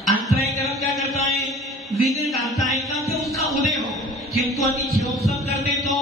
अंतराय कर्म क्या करता है? विघ्न डालता है ताकि उसका उदय हो, किंतु यदि क्षयोपशम कर दे तो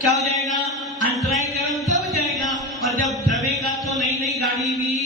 क्या हो जाएगा? अंतराय कर्म तब जाएगा, और जब दबेगा तो नई नई गाड़ी भी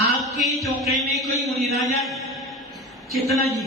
आपके चौके में कोई मुनि राजा, कितना जी,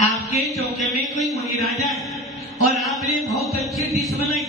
आपके चौके में कोई मुनि राजा है, और आपने बहुत अच्छी डिश बनाई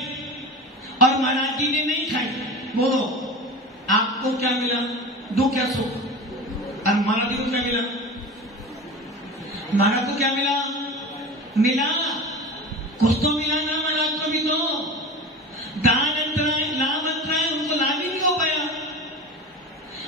और महाराज जी ने नहीं खाई, बोलो आपको क्या मिला? दुख या सुख? और महाराज जी को क्या मिला? महाराज को क्या मिला? मिला कुछ तो मिला ना, महाराज को भी तो दान अंतराय, लाभ अंतराय, उनको लाभ ही नहीं हो पाया।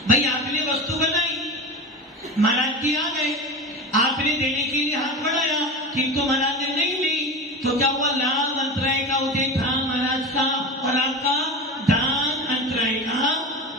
भाई आपने वस्तु बनाई, महाराज जी आ गए, आपने देने के लिए हाथ बढ़ाया, किंतु महाराज ने नहीं ली, तो क्या हुआ? लाभ अंतराय का उदय था महाराज का, और आपका दान अंतराय का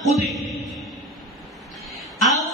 उदय। अब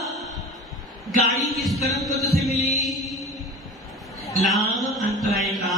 गाड़ी किस कर्म की वजह से मिली? लाभ अंतराय का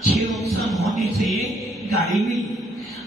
क्षयोपशम होने से गाड़ी मिली।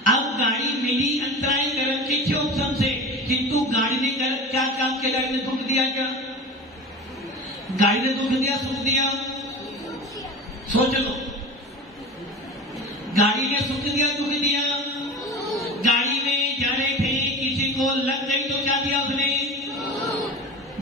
अब गाड़ी मिली अंतराय कर्म के क्षयोपशम से, किंतु गाड़ी ने क्या काम किया? गाड़ी ने दुख दिया क्या? गाड़ी ने दुख दिया सुख दिया? सोच लो, गाड़ी ने सुख दिया दुख दिया? गाड़ी में जा रहे थे, किसी को लग गई तो क्या दिया उसने?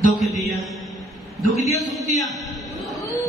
दुख दिया। दुख दिया सुख दिया?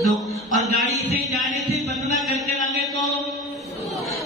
दुख। और गाड़ी से जा रहे थे, बंधना करके लगे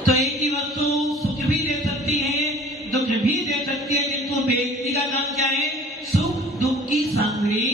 तो एक ही वस्तु सुख भी दे सकती है, दुख भी दे सकती है, किंतु व्यक्ति का काम क्या है? सुख दुख की सामग्री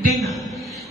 देना।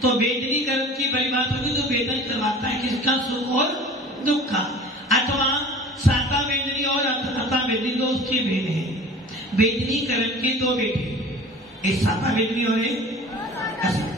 तो वेदनी कर्म की परिभाषा में जो वेदन करवाता है किसका? सुख और दुख का। अथवा साता वेदनी और अथा वेदनी दो उसके भेद है। वेदनी कर्म के 2 बेटे, एक साता वेदनी और एक असाता।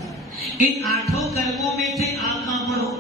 इन 8 कर्मों में से आप कहां पढ़ो?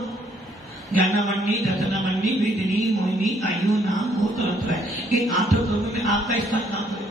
ज्ञानावणी, दर्शनावणी, वेदनी, मोहिनी, आयु, नाम, भूत और अंतराय। इन 8 कर्मों में आपका स्थान कहां पर?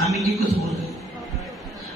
अमित जी कुछ बोल रहे।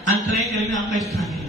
अंतराय कर्म में आपका स्थान है।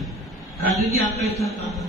राजू जी आपका स्थान कहाँ पर?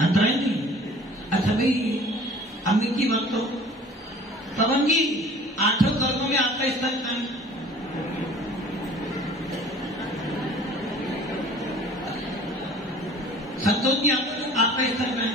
अंतराय नहीं। अच्छा भाई अम्मी की बात करो, पवन जी 8 कर्मों में आपका स्थान कहाँ है? संतोष जी आपका स्थान कहाँ है?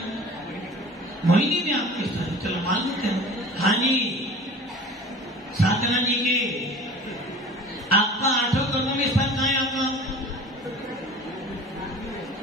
मोहिनी में आपका स्थान, चलो मान लेते हैं। हाँ जी साधना जी के आपका 8 कर्मों में स्थान कहाँ है? आपका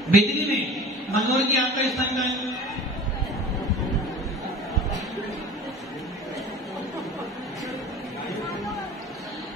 बेदनी में। मनोहर जी आपका स्थान कहाँ है?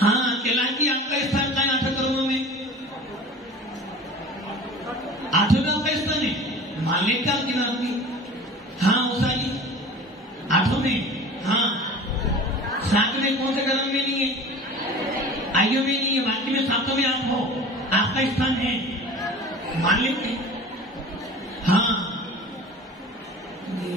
हाँ कैलाश जी आपका स्थान कहाँ है 8 कर्मों में? 8 में आपका स्थान है, मान लेते हैं आपकी नाम की। हाँ उषा जी 8 में। हाँ 7 में कौन से कर्म में नहीं है? आयु में नहीं है, बाकी में 7 में आप हो, आपका स्थान है, मान लेते हैं। हाँ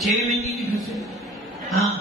चेयरमैन जी की घर से। हाँ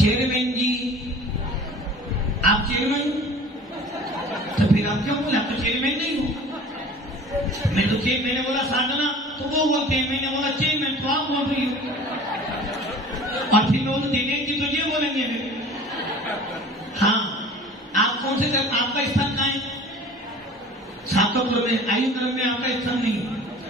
चेयरमैन जी आप चेयरमैन, तो फिर आप क्यों बोले? आप तो चेयरमैन नहीं हो। मैं तो मैंने बोला साधना तो वो बोलते हैं, मैंने बोला चेयरमैन तो आप बोल रही हो, और फिर लोग देने की तो ये बोलेंगे। हाँ आप कौन से कर, आपका स्थान कहाँ है? 7 क्रम में, आयु क्रम में आपका स्थान नहीं,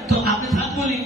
तो आपने 7 बोले,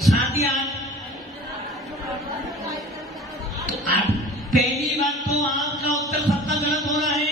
7 या 8। पहली बात तो आपका उत्तर सबका गलत हो रहा है।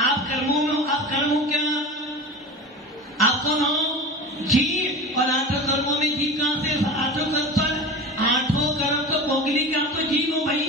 आप कर्मों में, आप कर्म हो क्या? आप कौन हो? जीव। और 8 कर्मों में जीव कहां से? 8 कर्म तो भोगली के, आप तो जीव हो भाई।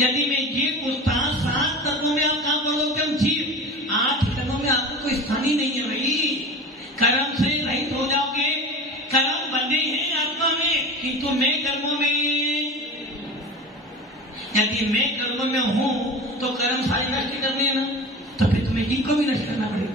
यदि मैं ये पूछता 7 कर्मों में आप कहां बोलोगे हम जीव, 8 कर्मों में आपको कोई स्थान ही नहीं है भाई। कर्म से रहित हो जाओगे। कर्म बंधे हैं आत्मा में, किंतु मैं कर्मों में, यदि मैं कर्म में हूं तो कर्म सारी नष्ट करनी है ना, तो फिर तुम्हें जीव को भी नष्ट करना पड़ेगा।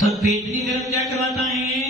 तो वेदनी कर्म क्या करवाता है?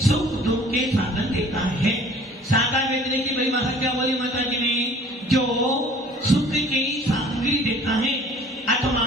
सुख दुख के साधन देता है। सादा वेदने की परिभाषा क्या बोली माता जी ने? जो सुख की सामग्री देता है, अथवा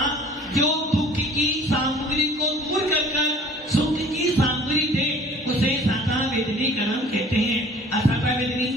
जो दुख की सामग्री को दूर कर सुख की सामग्री दे, उसे सादा वेदनी कर्म कहते हैं। असादा वेदनी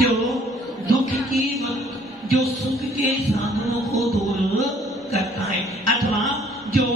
जो दुख की, जो सुख के साधनों को दूर करता है, अथवा जो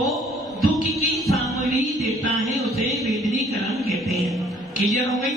दुख की सामग्री देता है, उसे वेदनी कर्म कहते हैं। क्लियर हो गई?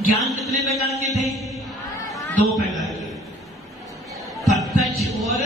ज्ञान कितने प्रकार के थे? 2 प्रकार के, प्रत्यक्ष और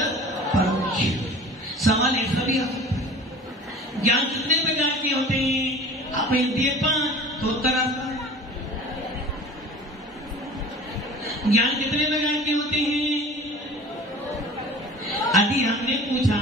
परोक्ष। सवाल ऐसा भी आ सकता है, ज्ञान कितने प्रकार के होते हैं? आप इंद्रिय 5 तो उत्तर आता। ज्ञान कितने प्रकार के होते हैं? यदि हमने पूछा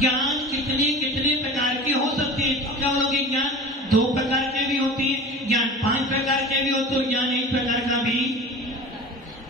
ज्ञान कितने प्रकार के हो सकते हैं, तो क्या बोलोगे? ज्ञान 2 प्रकार के भी होते हैं, ज्ञान 5 प्रकार के भी होते हैं, ज्ञान 1 प्रकार का भी।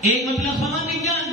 1 मतलब सामान्य ज्ञान,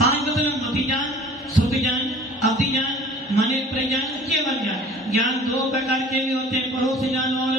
5 मतलब मति ज्ञान, शुद्ध ज्ञान, अवधि ज्ञान, मन प्रज्ञान, केवल ज्ञान। ज्ञान 2 प्रकार के भी होते हैं, परोक्ष ज्ञान और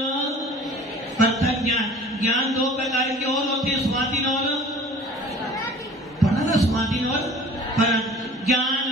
प्रत्यक्ष ज्ञान। ज्ञान 2 प्रकार के और होते हैं, स्वाधीन और स्वाधीन और परम। ज्ञान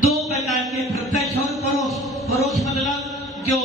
2 प्रकार के, प्रत्यक्ष और परोक्ष। परोक्ष मतलब जो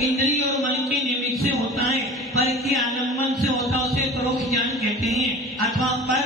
इंद्रिय और मन के निमित्त से होता है, पर के आलम्बन से होता है, उसे परोक्ष ज्ञान कहते हैं। अथवा पर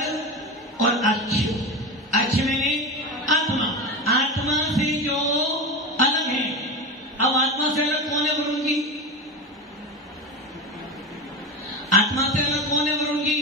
और अच्छ। अच्छ मैंने आत्मा, आत्मा से जो अलग है। अब आत्मा से अलग कौन है वरुण जी? आत्मा से अलग कौन है वरुण जी?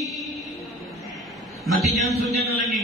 मति ज्ञान सूजन अलग है।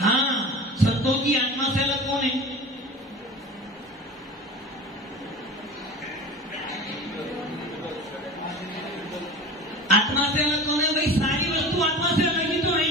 हाँ संतोष की आत्मा से अलग कौन है? आत्मा से अलग कौन है भाई? सारी वस्तु आत्मा से अलग ही तो है।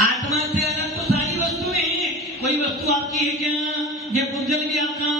आत्मा से अलग तो सारी वस्तुएं हैं। कोई वस्तु आपकी है क्या? ये पुंजल भी आपका,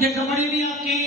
ये कमरे भी आपके।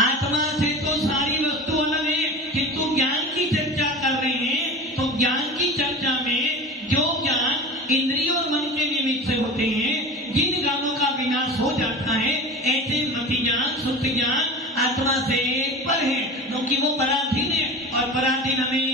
आत्मा से तो सारी वस्तु अलग है, किंतु ज्ञान की चर्चा कर रहे हैं। तो ज्ञान की चर्चा में जो ज्ञान इंद्रिय और मन के निमित्त से होते हैं, जिन ज्ञानों का विनाश हो जाता है, ऐसे मति ज्ञान, शुद्ध ज्ञान आत्मा से पर है, क्योंकि वो पराधीन है और पराधीन हमें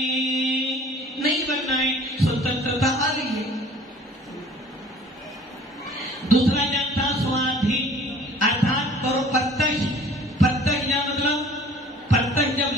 नहीं बनना है। स्वतंत्र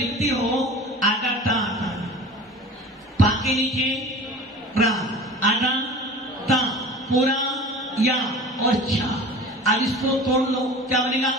लिखते हो आधा ता आता, पा के नीचे रा, आधा ता, पूरा या और छा। आज इसको तोड़ लो, क्या बनेगा?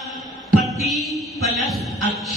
पति प्लस अक्ष।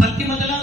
पति मतलब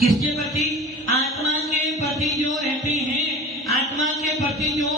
किसके प्रति? आत्मा के प्रति जो रहते हैं, आत्मा के प्रति जो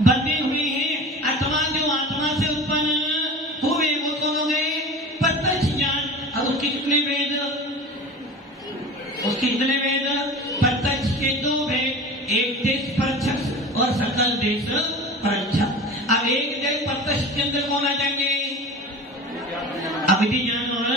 बंधे हुए हैं, अथवा जो आत्मा से उत्पन्न हुए, वो कौन हो गए? प्रत्यक्ष ज्ञान। अब उसके कितने वेद? उसके कितने वेद? प्रत्यक्ष के 2 वेद, एक देश प्रत्यक्ष और सकल देश प्रत्यक्ष। अब एक देश प्रत्यक्ष के अंदर कौन आ जाएंगे? अविधि ज्ञान और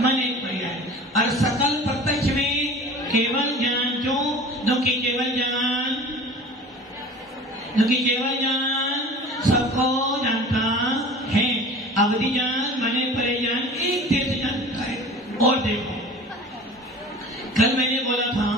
मन एक पर्याय। और सकल प्रत्यक्ष में केवल ज्ञान जो केवल ज्ञान सबको जानता है। अवधि ज्ञान मने परे ज्ञान एक देश जानता है। और देखो, कल मैंने बोला था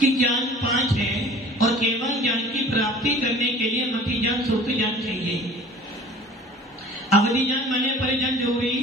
कि ज्ञान 5 है और केवल ज्ञान की प्राप्ति करने के लिए मति ज्ञान सुप्त ज्ञान चाहिए। अवधि ज्ञान मने परे ज्ञान जरूरी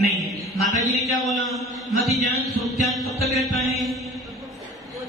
नहीं। माता जी ने क्या बोला? मति ज्ञान सुप्त ज्ञान कब तक रहता है?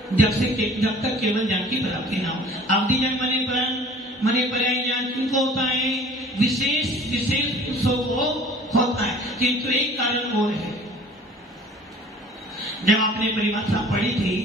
जब तक केवल ज्ञान की प्राप्ति ना हो। अवधि ज्ञान मने परे ज्ञान किनको होता है? विशेष पुरुषों को होता है। किंतु एक कारण और है। जब आपने परिभाषा पढ़ी थी,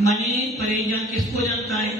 मने परे ज्ञान किसको जानता है?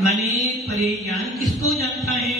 मने परे ज्ञान किसको जानता है?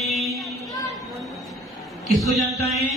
किसको जानता है?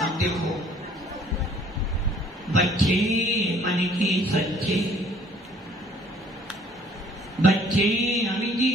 अब देखो, बच्चे मन के सच्चे, बच्चे अमित जी,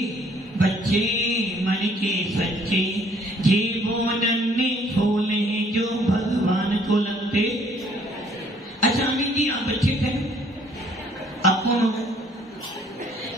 बच्चे मन के सच्चे, जीवोदन ने खोले जो भगवान को लगते। अच्छा अमित जी, आप बच्चे थे, अब कौन हो गए?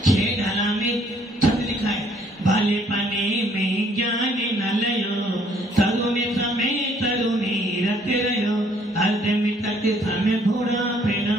6 ढाला में छंद लिखा है, भाले पाने में ज्ञान न लयो, तरुण समय तरुणी रत रहो, अर्ध मिटत समय भोरा पेना,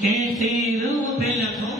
कैसे रूप लखो।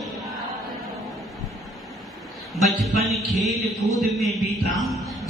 बचपन खेल कूद में बीता,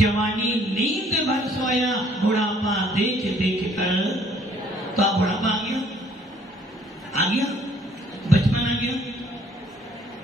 जवानी नींद भर सोया, बुढ़ापा देख देख कर। तो आप बुढ़ापा आ गया, बचपन आ गया,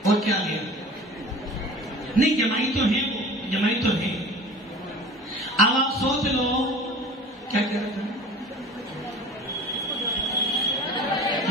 और क्या आ गया? नहीं, जमाई तो है, वो जमाई तो है। अब आप सोच लो, क्या कह रहा था?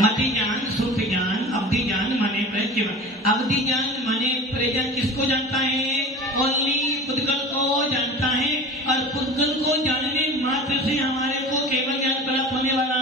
मति ज्ञान, सुख ज्ञान, अवधि ज्ञान मने पर केवल। अवधि ज्ञान मने पर ज्ञान किसको जानता है? ओनली पुद्गल को जानता है। और पुद्गल को जानने मात्र से हमारे को केवल ज्ञान प्राप्त होने वाला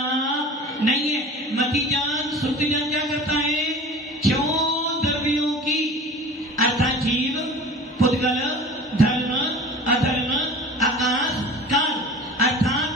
नहीं है। मति ज्ञान, सुख ज्ञान क्या करता है? क्यों द्रव्यों की अर्थात जीव, पुद्गल, धर्म, अधर्म, आकाश, काल, अर्थात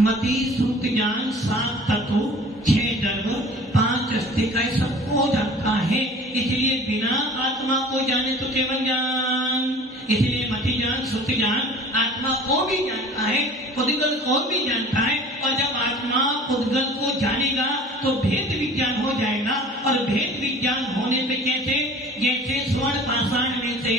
मति, सुख ज्ञान 7 तत्व, 6 द्रव्य, 5 अस्तिका सबको जानता है। इसलिए बिना आत्मा को जाने तो केवल ज्ञान। इसलिए मति ज्ञान, सुख ज्ञान आत्मा को भी जानता है, पुद्गल को भी जानता है। और जब आत्मा पुद्गल को जानेगा तो भेद विज्ञान हो जाएगा। और भेद विज्ञान होने पे कैसे? जैसे स्वर्ण पाषाण में से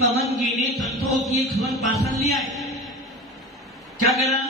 पवन जी ने संतोष की एक स्वर्ण पाषाण लिया है, क्या करा?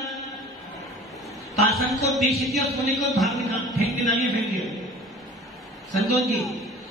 पाषाण को बेच दिया, सोने को भाग फेंक दिया। संतोष जी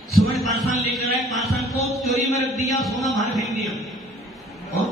स्वर्ण पाषाण लेकर आए, पाषाण को चोरी में रख दिया, सोना बाहर फेंक दिया। और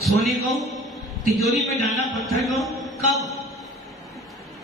सोने को तिजोरी में डाला, पत्थर को कब?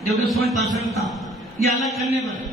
जब स्वर्ण पाषाण था, ये अलग करने वाला।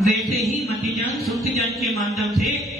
वैसे ही मति ज्ञान, सुख ज्ञान के माध्यम से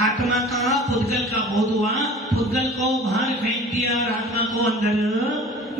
आत्मा का, पुद्गल का बोध हुआ, पुद्गल को बाहर फेंक दिया और आत्मा को अंदर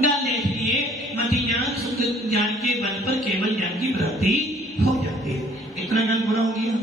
डाल दिया। इसलिए मति ज्ञान, सुख ज्ञान के बल पर केवल ज्ञान की प्राप्ति हो जाती है। इतना ज्ञान पूरा हो गया,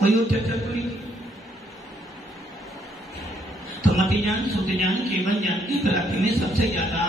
कोई और चर्चा पूरी? तो मति ज्ञान, सुख ज्ञान केवल ज्ञान की प्राप्ति में सबसे ज्यादा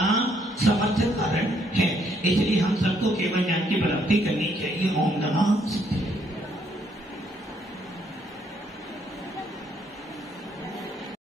समर्थ कारण है। इसलिए हम सबको केवल ज्ञान की प्राप्ति करनी चाहिए। ओम नमः शिवाय।